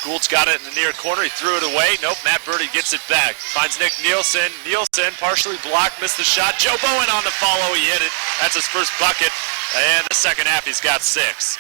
Gould's got it in the near corner. He threw it away. Nope, Matt Birdie gets it back. Finds Nick Nielsen. Nielsen partially blocked, missed the shot. Joe Bowen on the follow. He hit it. That's his first bucket. And the second half, he's got 6.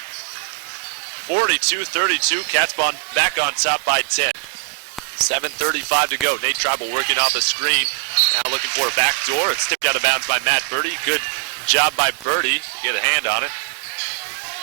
42-32. Cats back on top by 10. 7:35 to go. Nate Tribal working off the screen. Now looking for a back door. It's tipped out of bounds by Matt Birdie. Good job by Birdie to get a hand on it.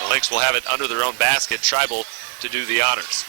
The Lynx will have it under their own basket. Tribal to do the honors.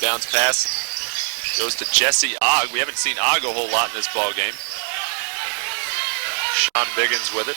Bounce pass goes to Jesse Ogg. We haven't seen Ogg a whole lot in this ball game. Sean Biggins with it.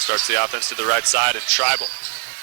Starts the offense to the right side, and Tribal.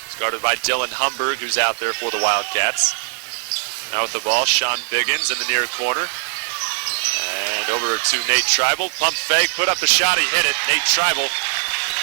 It's guarded by Dylan Humberg, who's out there for the Wildcats. Now with the ball, Sean Biggins in the near corner. And over to Nate Tribal. Pump fake, put up a shot, he hit it. Nate Tribal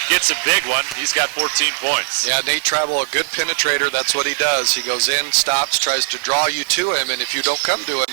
gets a big one. He's got 14 points. Yeah, Nate Tribal, a good penetrator. That's what he does. He goes in, stops, tries to draw you to him, and if you don't come to him,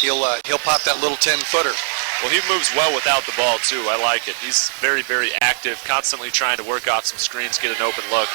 he'll pop that little 10-footer. Well, he moves well without the ball, too. I like it. He's very, very active, constantly trying to work off some screens, get an open look.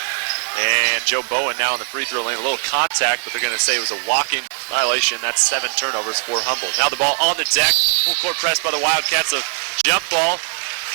And Joe Bowen now in the free throw lane. A little contact, but they're going to say it was a walking violation. That's 7 turnovers for Humboldt. Now the ball on the deck. Full court press by the Wildcats. A jump ball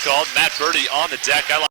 called. Matt Birdie on the deck. I like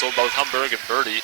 so both Humberg and Birdie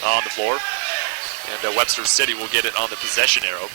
on the floor. And Webster City will get it on the possession arrow.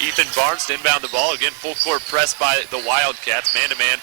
Ethan Barnes to inbound the ball. Again, full court press by the Wildcats. Man-to-man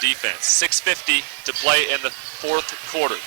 defense. 6:50 to play in the fourth quarter.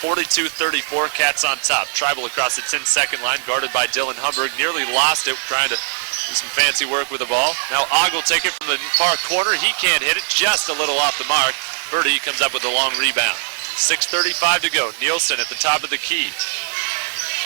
42-34, Cats on top. Tribal across the 10-second line, guarded by Dylan Humberg. Nearly lost it, trying to do some fancy work with the ball. Now Ogg will take it from the far corner. He can't hit it, just a little off the mark. Birdie comes up with a long rebound. 6:35 to go. Nielsen at the top of the key.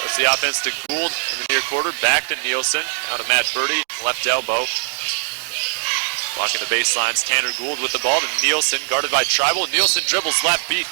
That's the offense to Gould in the near quarter. Back to Nielsen. Out to Matt Birdie, left elbow. Walking the baselines, Tanner Gould with the ball to Nielsen, guarded by Tribal. Nielsen dribbles left, beat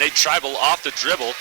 Nate Tribal off the dribble.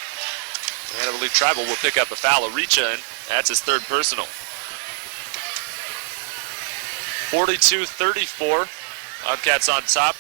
And I believe Tribal will pick up a foul. A reach in, that's his third personal. 42-34, Wildcats on top.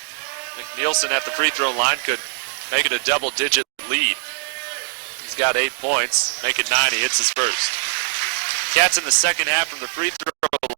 Nielsen at the free throw line could make it a double-digit lead. He's got 8 points, make it 9, he hits his first. Cats in the second half from the free throw line.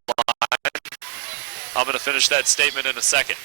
I'm going to finish that statement in a second.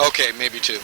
Okay, maybe 2.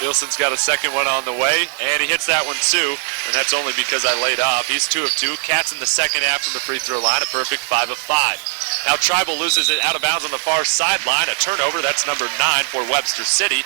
Nielsen's got a second one on the way, and he hits that one too, and that's only because I laid off. He's 2 of 2. Cats in the second half from the free throw line, a perfect 5 of 5. Now Tribal loses it out of bounds on the far sideline. A turnover, that's number 9 for Webster City.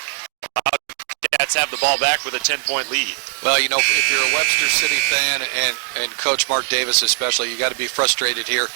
Cats have the ball back with a 10-point lead. Well, you know, if you're a Webster City fan and Coach Mark Davis especially, you got to be frustrated here.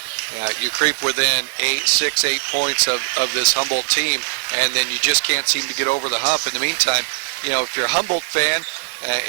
You creep within 6, 8 points of this Humboldt team, and then you just can't seem to get over the hump. In the meantime, you know, if you're a Humboldt fan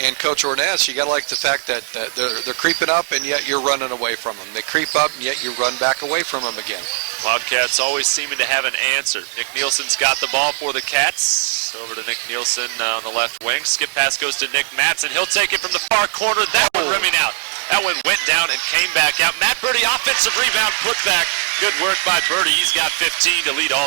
and Coach Ornez, you got to like the fact that they're creeping up, and yet you're running away from them. They creep up, and yet you run back away from them again. Wildcats always seeming to have an answer. Nick Nielsen's got the ball for the Cats. Over to Nick Nielsen on the left wing. Skip pass goes to Nick Matson. He'll take it from the far corner. That one rimming out. That one went down and came back out. Matt Birdie, offensive rebound, put back. Good work by Birdie. He's got 15 to lead all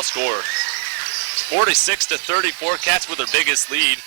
scorers. 46-34. Cats with their biggest lead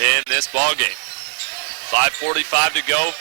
in this ball game. 5:45 to go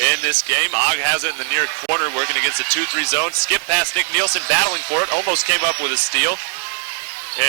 in this game. Og has it in the near corner, working against the 2-3 zone. Skip past Nick Nielsen, battling for it. Almost came up with a steal.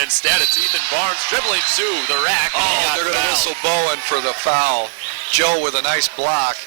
Instead, it's Ethan Barnes dribbling to the rack. Oh, they're going to whistle Bowen for the foul. Joe with a nice block,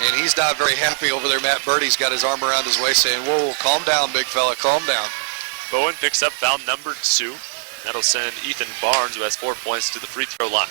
and he's not very happy over there. Matt Birdie's got his arm around his waist saying, whoa, calm down, big fella, calm down. Bowen picks up foul number 2. That'll send Ethan Barnes, who has 4 points, to the free throw line.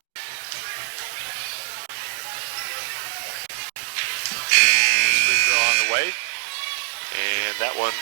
Free throw on the way, and that one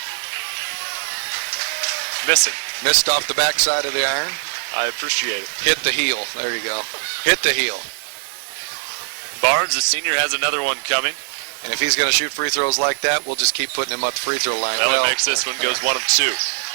missing. Missed off the backside of the iron. I appreciate it. Hit the heel. There you go. Hit the heel. Barnes, the senior, has another one coming. And if he's going to shoot free throws like that, we'll just keep putting him up the free throw line. Well, it makes this one goes 1 of 2.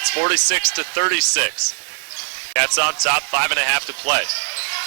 It's 46-36. Cats on top, 5.5 to play.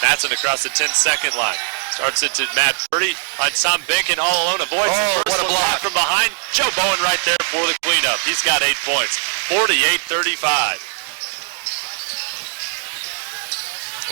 Matson across the 10-second line. Starts it to Matt Birdie on Tom Binkin, all alone. Avoids the first what a one block from behind. Joe Bowen right there for the cleanup. He's got 8 points. 48-35.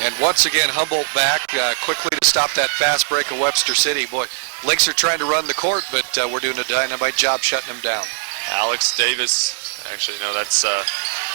And once again, Humboldt back quickly to stop that fast break of Webster City. Boy, Lynx are trying to run the court, but we're doing a dynamite job shutting them down. Alex Davis, actually, no, that's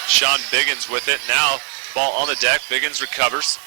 Sean Biggins with it. Now, ball on the deck. Biggins recovers.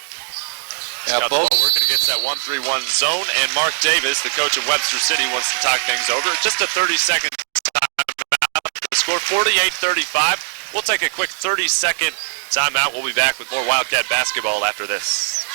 Yeah, both working against that 1-3-1 zone, and Mark Davis, the coach of Webster City, wants to talk things over. Just a 30-second timeout. The score 48-35. We'll take a quick 30-second timeout. We'll be back with more Wildcat basketball after this.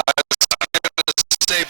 I was going to say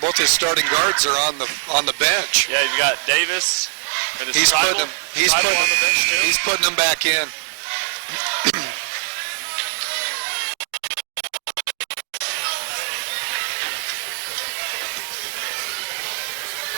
both his starting guards are on the bench. Yeah, you've got Davis and his Tribal on the bench too. He's putting them back in.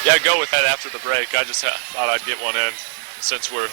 Yeah, go with that after the break. I just thought I'd get one in since we're...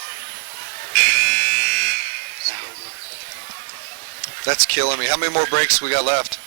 That's killing me. How many more breaks we got left?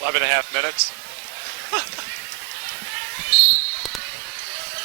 5.5 minutes.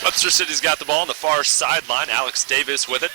Webster City's got the ball on the far sideline. Alex Davis with it.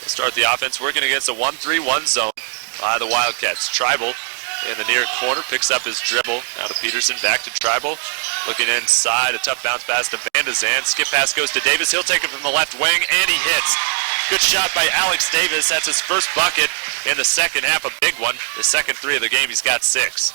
They'll start the offense working against a 1-3-1 zone by the Wildcats. Tribal in the near corner picks up his dribble. Now to Peterson, back to Tribal. Looking inside, a tough bounce pass to Van de Zandt. Skip pass goes to Davis. He'll take it from the left wing, and he hits. Good shot by Alex Davis. That's his first bucket in the second half, a big one. The second 3 of the game, he's got 6.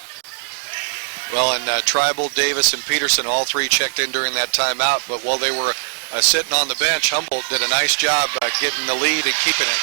Well, and Tribal, Davis, and Peterson, all 3 checked in during that timeout, but while they were sitting on the bench, Humboldt did a nice job getting the lead and keeping it.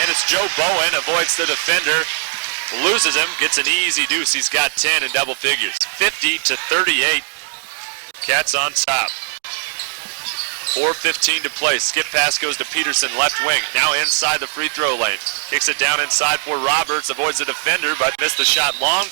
And it's Joe Bowen, avoids the defender, loses him, gets an easy deuce. He's got 10 in double figures. 50-38. Cats on top. 4:15 to play. Skip pass goes to Peterson, left wing. Now inside the free throw lane. Kicks it down inside for Roberts. Avoids the defender, but missed the shot long.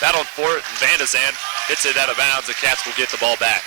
Battled for it, and Van de Zandt hits it out of bounds. The Cats will get the ball back.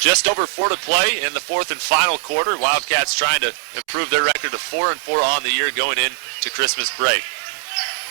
Just over 4 to play in the 4th and final quarter. Wildcats trying to improve their record to 4-4 on the year going into Christmas break.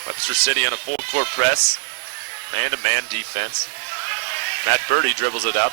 Webster City on a full court press. Man-to-man defense. Matt Birdie dribbles it up.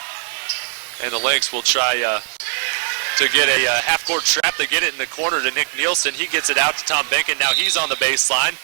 And the Lynx will try to get a half-court trap. They get it in the corner to Nick Nielsen. He gets it out to Tom Binkin. Now he's on the baseline.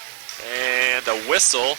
And a whistle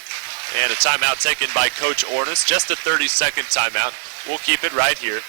and a timeout taken by Coach Ornis. Just a 30-second timeout. We'll keep it right here.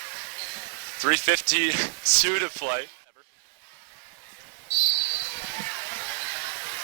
3:52 to play.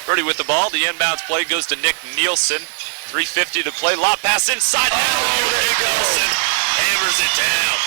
Birdie with the ball. The inbounds play goes to Nick Nielsen. 3:50 to play. Lob pass inside. There you go. Nielsen hammers it down.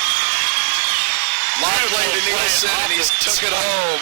Lob play to Nielsen, and he's took it home.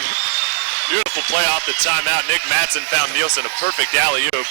Beautiful play off the timeout. Nick Madsen found Nielsen a perfect alley-oop.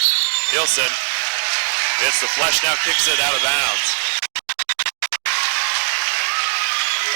Nielsen hits the flush, now kicks it out of bounds.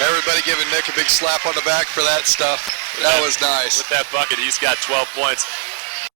Everybody giving Nick a big slap on the back for that stuff. That was nice. With that bucket, he's got 12 points.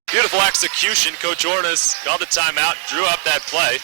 Beautiful execution. Coach Ornis called the timeout, drew up that play,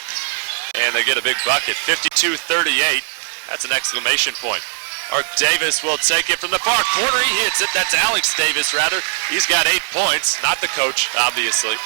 and they get a big bucket. 52-38. That's an exclamation point. Ark Davis will take it from the far corner. He hits it. That's Alex Davis, rather. He's got 8 points. Not the coach, obviously.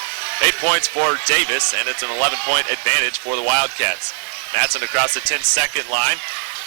8 points for Davis, and it's an 11-point advantage for the Wildcats. Madsen across the 10-second line.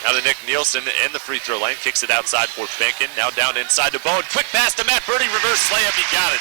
Now to Nick Nielsen in the free throw lane. Kicks it outside for Benkin. Now down inside to Bowen. Quick pass to Matt Birdie. Reverse layup. He got it.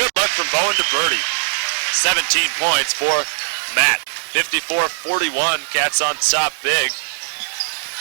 Good luck from Bowen to Birdie. 17 points for Matt. 54-41. Cats on top big.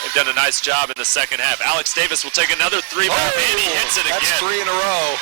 They've done a nice job in the second half. Alex Davis will take another three ball, and he hits it again. That's 3 in a row.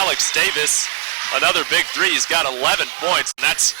Alex Davis, another big three. He's got 11 points, and that's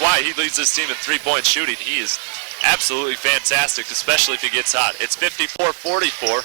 why he leads this team in three-point shooting. He is absolutely fantastic, especially if he gets hot. It's 54-44.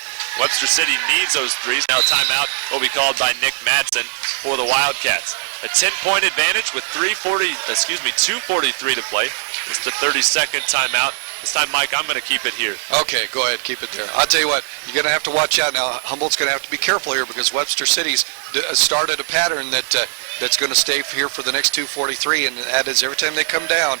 Webster City needs those threes. Now a timeout will be called by Nick Madsen for the Wildcats. A 10-point advantage with 2:43 to play. It's the 32nd timeout. This time, Mike, I'm going to keep it here. Okay, go ahead, keep it there. I'll tell you what, you're going to have to watch out now. Humboldt's going to have to be careful here because Webster City's started a pattern that's going to stay here for the next 2:43, and that is every time they come down,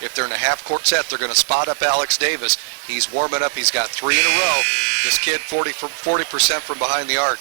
if they're in a half-court set, they're going to spot up Alex Davis. He's warming up. He's got 3 in a row. This kid, 40% from behind the arc.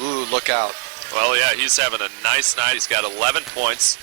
Ooh, look out. Well, yeah, he's having a nice night. He's got 11 points.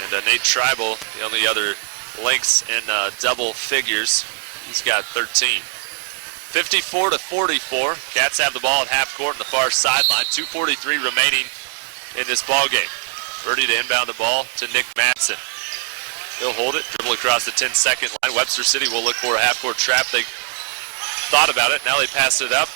And Nate Tribal, the only other Lynx in double figures, he's got 13. 54-44. Cats have the ball at half court on the far sideline. 2:43 remaining in this ball game. Birdie to inbound the ball to Nick Madsen. He'll hold it, dribble across the 10-second line. Webster City will look for a half-court trap. They thought about it. Now they passed it up.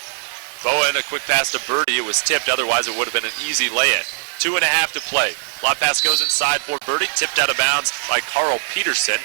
Bowen, a quick pass to Birdie. It was tipped. Otherwise, it would have been an easy lay-in. 2.5 to play. Lob pass goes inside for Birdie. Tipped out of bounds by Carl Peterson.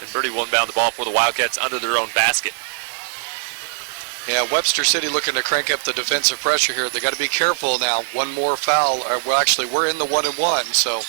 And Birdie will inbound the ball for the Wildcats under their own basket. Yeah, Webster City looking to crank up the defensive pressure here. They got to be careful now. One more foul. Well, actually, we're in the 1-and-1, so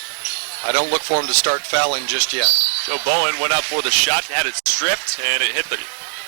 I don't look for him to start fouling just yet. Joe Bowen went up for the shot, had it stripped, and it hit the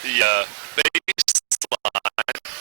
baseline.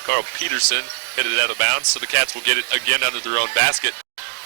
Carl Peterson hit it out of bounds, so the Cats will get it again under their own basket.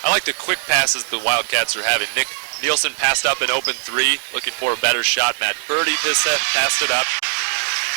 I like the quick passes the Wildcats are having. Nick Nielsen passed up an open three, looking for a better shot. Matt Birdie passed it up.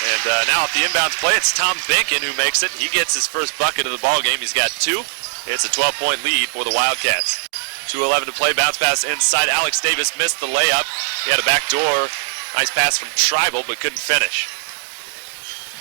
And now at the inbounds play, it's Tom Benkin who makes it. He gets his first bucket of the ball game. He's got 2. It's a 12-point lead for the Wildcats. 2:11 to play. Bounce pass inside. Alex Davis missed the layup. He had a back door. Nice pass from Tribal, but couldn't finish.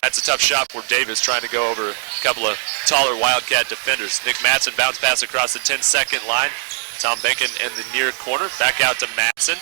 That's a tough shot for Davis, trying to go over a couple of taller Wildcat defenders. Nick Madsen bounce pass across the 10-second line. Tom Benkin in the near corner. Back out to Madsen.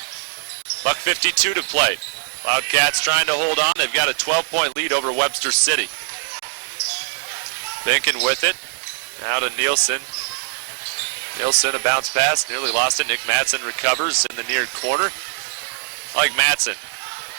$1:52 to play. Wildcats trying to hold on. They've got a 12-point lead over Webster City. Benkin with it. Now to Nielsen. Nielsen, a bounce pass, nearly lost it. Nick Madsen recovers in the near corner. I like Madsen.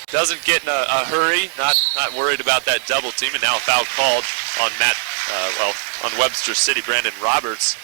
Doesn't get in a hurry, not worried about that double team, and now a foul called on on Webster City. Brandon Roberts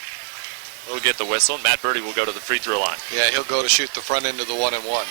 will get the whistle, and Matt Birdie will go to the free throw line. Yeah, he'll go to shoot the front end of the 1-and-1.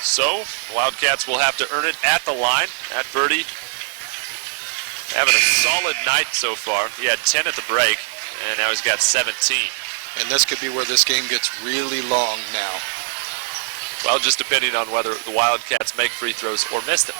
So, Wildcats will have to earn it at the line. Matt Birdie having a solid night so far. He had 10 at the break, and now he's got 17. And this could be where this game gets really long now. Well, just depending on whether the Wildcats make free throws or miss them.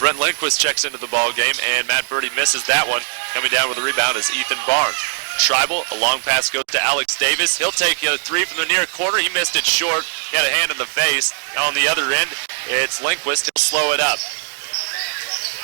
Brent Lindquist checks into the ball game, and Matt Birdie misses that one. Coming down with the rebound is Ethan Barnes. Tribal, a long pass goes to Alex Davis. He'll take the three from the near corner. He missed it short. He had a hand in the face. Now on the other end, it's Lindquist. He'll slow it up.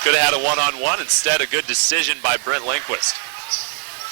Could have had a one-on-one. Instead, a good decision by Brent Lindquist.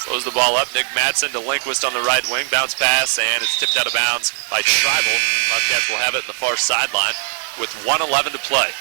Slows the ball up. Nick Madsen to Lindquist on the right wing. Bounce pass, and it's tipped out of bounds by Tribal. Wildcats will have it in the far sideline with 1:11 to play.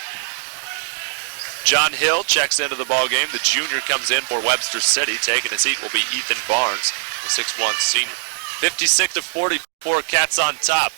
John Hill checks into the ball game. The junior comes in for Webster City. Taking a seat will be Ethan Barnes, the 6'1 senior. 56-44, Cats on top.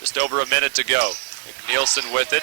Just over a minute to go. Nielsen with it.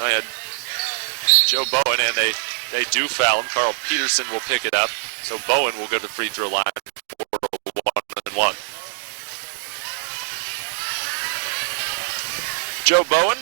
I had Joe Bowen, and they do foul him. Carl Peterson will pick it up. So Bowen will go to the free throw line for 1-1. Joe Bowen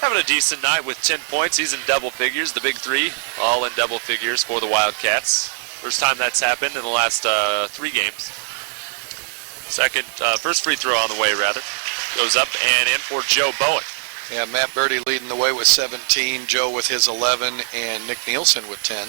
having a decent night with 10 points. He's in double figures. The big three all in double figures for the Wildcats. First time that's happened in the last 3 games. First free throw on the way, rather. Goes up and in for Joe Bowen. Yeah, Matt Birdie leading the way with 17, Joe with his 11, and Nick Nielsen with 10.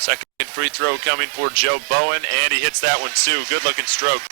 Second free throw coming for Joe Bowen, and he hits that one too. Good-looking stroke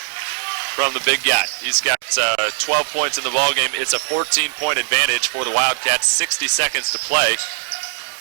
from the big guy. He's got 12 points in the ballgame. It's a 14-point advantage for the Wildcats. 60 seconds to play.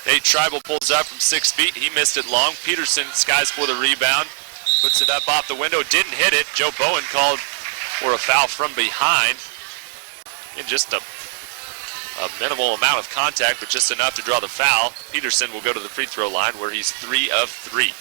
Nate Tribal pulls up from 6 feet. He missed it long. Peterson skies for the rebound. Puts it up off the window. Didn't hit it. Joe Bowen called for a foul from behind. In just a minimal amount of contact, but just enough to draw the foul. Peterson will go to the free throw line where he's 3 of 3.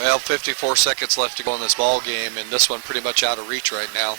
Well, 54 seconds left to go in this ball game, and this one pretty much out of reach right now.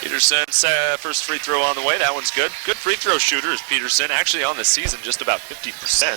Peterson's first free throw on the way. That one's good. Good free throw shooter is Peterson. Actually on the season, just about 50%.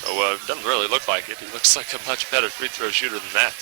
So doesn't really look like it. He looks like a much better free throw shooter than that.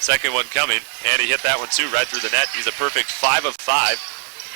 Second one coming, and he hit that one too, right through the net. He's a perfect 5 of 5.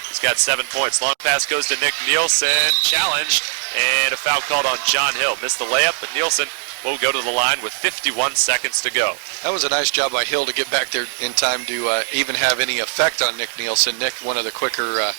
He's got 7 points. Long pass goes to Nick Nielsen, challenged, and a foul called on John Hill. Missed the layup, but Nielsen will go to the line with 51 seconds to go. That was a nice job by Hill to get back there in time to even have any effect on Nick Nielsen. Nick, one of the quicker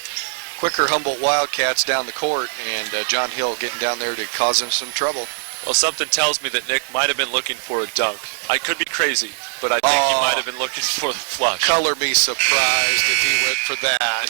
Humboldt Wildcats down the court, and John Hill getting down there to cause him some trouble. Well, something tells me that Nick might have been looking for a dunk. I could be crazy, but I think he might have been looking for the flush. Color me surprised if he went for that.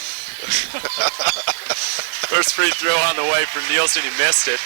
First free throw on the way for Nielsen. He missed it.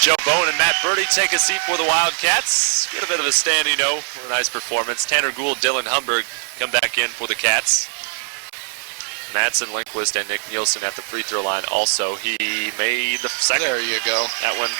Joe Bowen and Matt Birdie take a seat for the Wildcats. Get a bit of a standing O for a nice performance. Tanner Gould, Dylan Humberg come back in for the Cats. Madsen, Lindquist, and Nick Nielsen at the free throw line also. He made the second. There you go. That one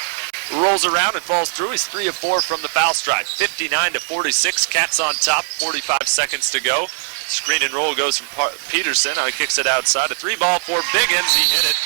rolls around and falls through. He's 3 of 4 from the foul stripe. 59-46. Cats on top. 45 seconds to go. Screen and roll goes from Peterson. He kicks it outside. A 3-ball for Biggins. He hit it.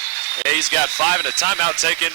Yeah, he's got 5 and a timeout taken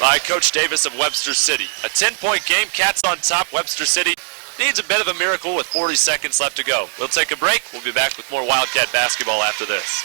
by Coach Davis of Webster City. A 10-point game. Cats on top. Webster City needs a bit of a miracle with 40 seconds left to go. We'll take a break. We'll be back with more Wildcat basketball after this.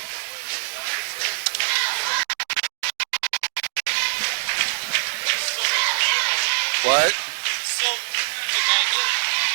What?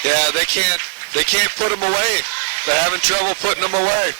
Yeah, they can't put them away. They're having trouble putting them away.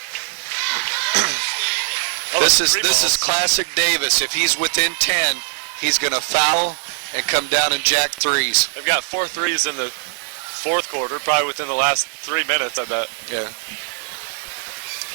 This is classic Davis. If he's within 10, he's going to foul and come down and jack threes. They've got 4 threes in the fourth quarter, probably within the last 3 minutes, I bet. Yeah.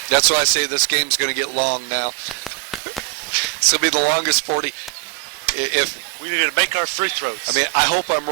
That's why I say this game's going to get long now. This will be the longest 40. If we need to make our free throws. I mean, I hope I'm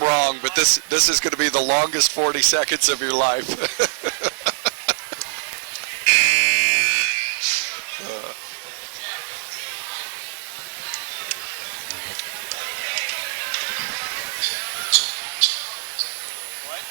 wrong, but this is going to be the longest 40 seconds of your life.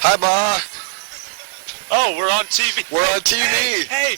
Hi, Ma. Oh, we're on TV. We're on TV. Hey.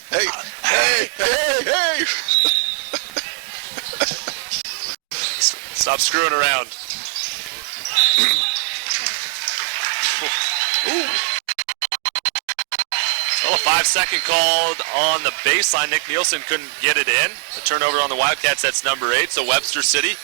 Stop screwing around. Ooh. Well, a 5-second called on the baseline. Nick Nielsen couldn't get it in. The turnover on the Wildcats, that's number 8. So Webster City,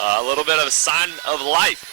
a little bit of a sign of life.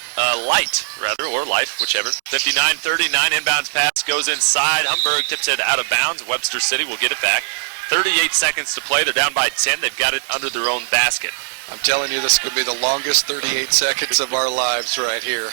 Light, or life, whichever. 59-39, inbounds pass goes inside. Humberg tips it out of bounds. Webster City will get it back. 38 seconds to play. They're down by 10. They've got it under their own basket. I'm telling you, this could be the longest 38 seconds of our lives right here.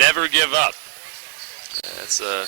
Never give up. That's a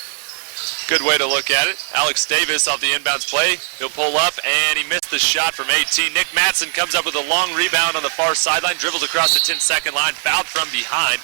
good way to look at it. Alex Davis off the inbounds play. He'll pull up, and he missed the shot from 18. Nick Madsen comes up with a long rebound on the far sideline, dribbles across the 10-second line, fouled from behind.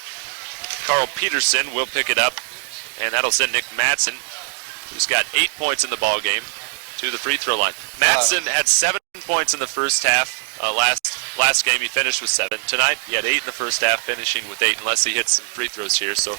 Carl Peterson will pick it up, and that'll send Nick Madsen, who's got 8 points in the ball game, to the free throw line. Madsen had 7 points in the first half last Last game he finished with 7. Tonight he had 8 in the first half, finishing with 8 unless he hits some free throws here. So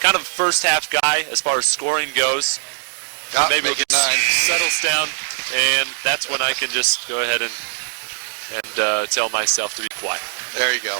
kind of first half guy as far as scoring goes. Maybe make it it 9. settles down, and that's when I can just go ahead and tell myself to be quiet. There you go.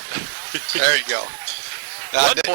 There you go.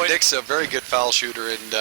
Nick's a very good foul shooter, and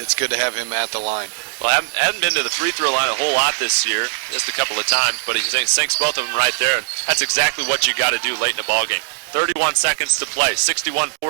it's good to have him at the line. Well, I haven't been to the free throw line a whole lot this year, just a couple of times, but he sinks both of them right there, and that's exactly what you got to do late in a ball game. 31 seconds to play, 61-49.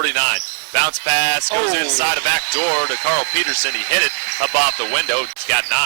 Bounce pass goes inside a back door to Carl Peterson. He hit it up off the window. He's got 9.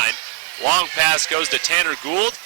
Long pass goes to Tanner Gould,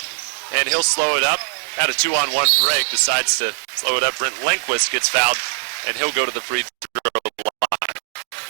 and he'll slow it up. Had a 2-on-1 break, decides to slow it up. Brent Lindquist gets fouled, and he'll go to the free throw line.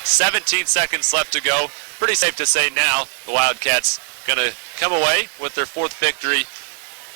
17 seconds left to go. Pretty safe to say now the Wildcats going to come away with their 4th victory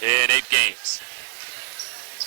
in 8 games.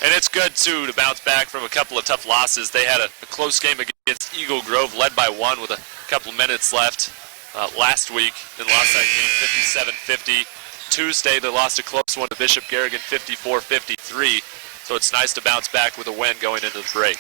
And it's good, too, to bounce back from a couple of tough losses. They had a close game against Eagle Grove, led by 1 with a couple of minutes left last week. Then lost that game 57-50. Tuesday, they lost a close one to Bishop Garrigan, 54-53. So it's nice to bounce back with a win going into the break.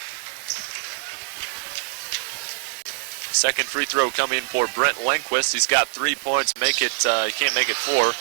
Second free throw coming for Brent Lindquist. He's got 3 points. He can't make it 4.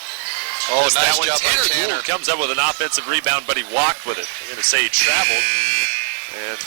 Oh, nice job by Tanner Tanner. Gould comes up with an offensive rebound, but he walked with it. I'm going to say he traveled. And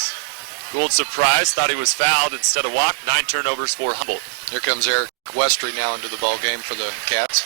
Gould surprised, thought he was fouled instead of walked. 9 turnovers for Humboldt. Here comes Eric Webster now into the ball game for the Cats.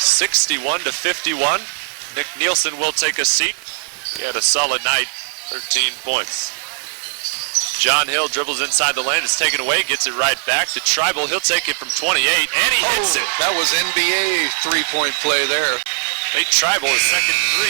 61-51. Nick Nielsen will take a seat. He had a solid night, 13 points. John Hill dribbles inside the lane, is taken away, gets it right back to Tribal. He'll take it from 28, and he hits it. That was NBA three-point play there. Nate Tribal, his second 3,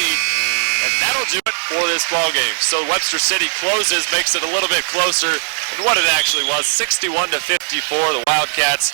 and that'll do it for this ball game. So Webster City closes, makes it a little bit closer than what it actually was. 61-54, the Wildcats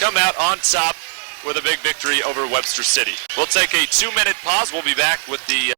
come out on top with a big victory over Webster City. We'll take a 2-minute pause. We'll be back with the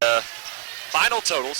final totals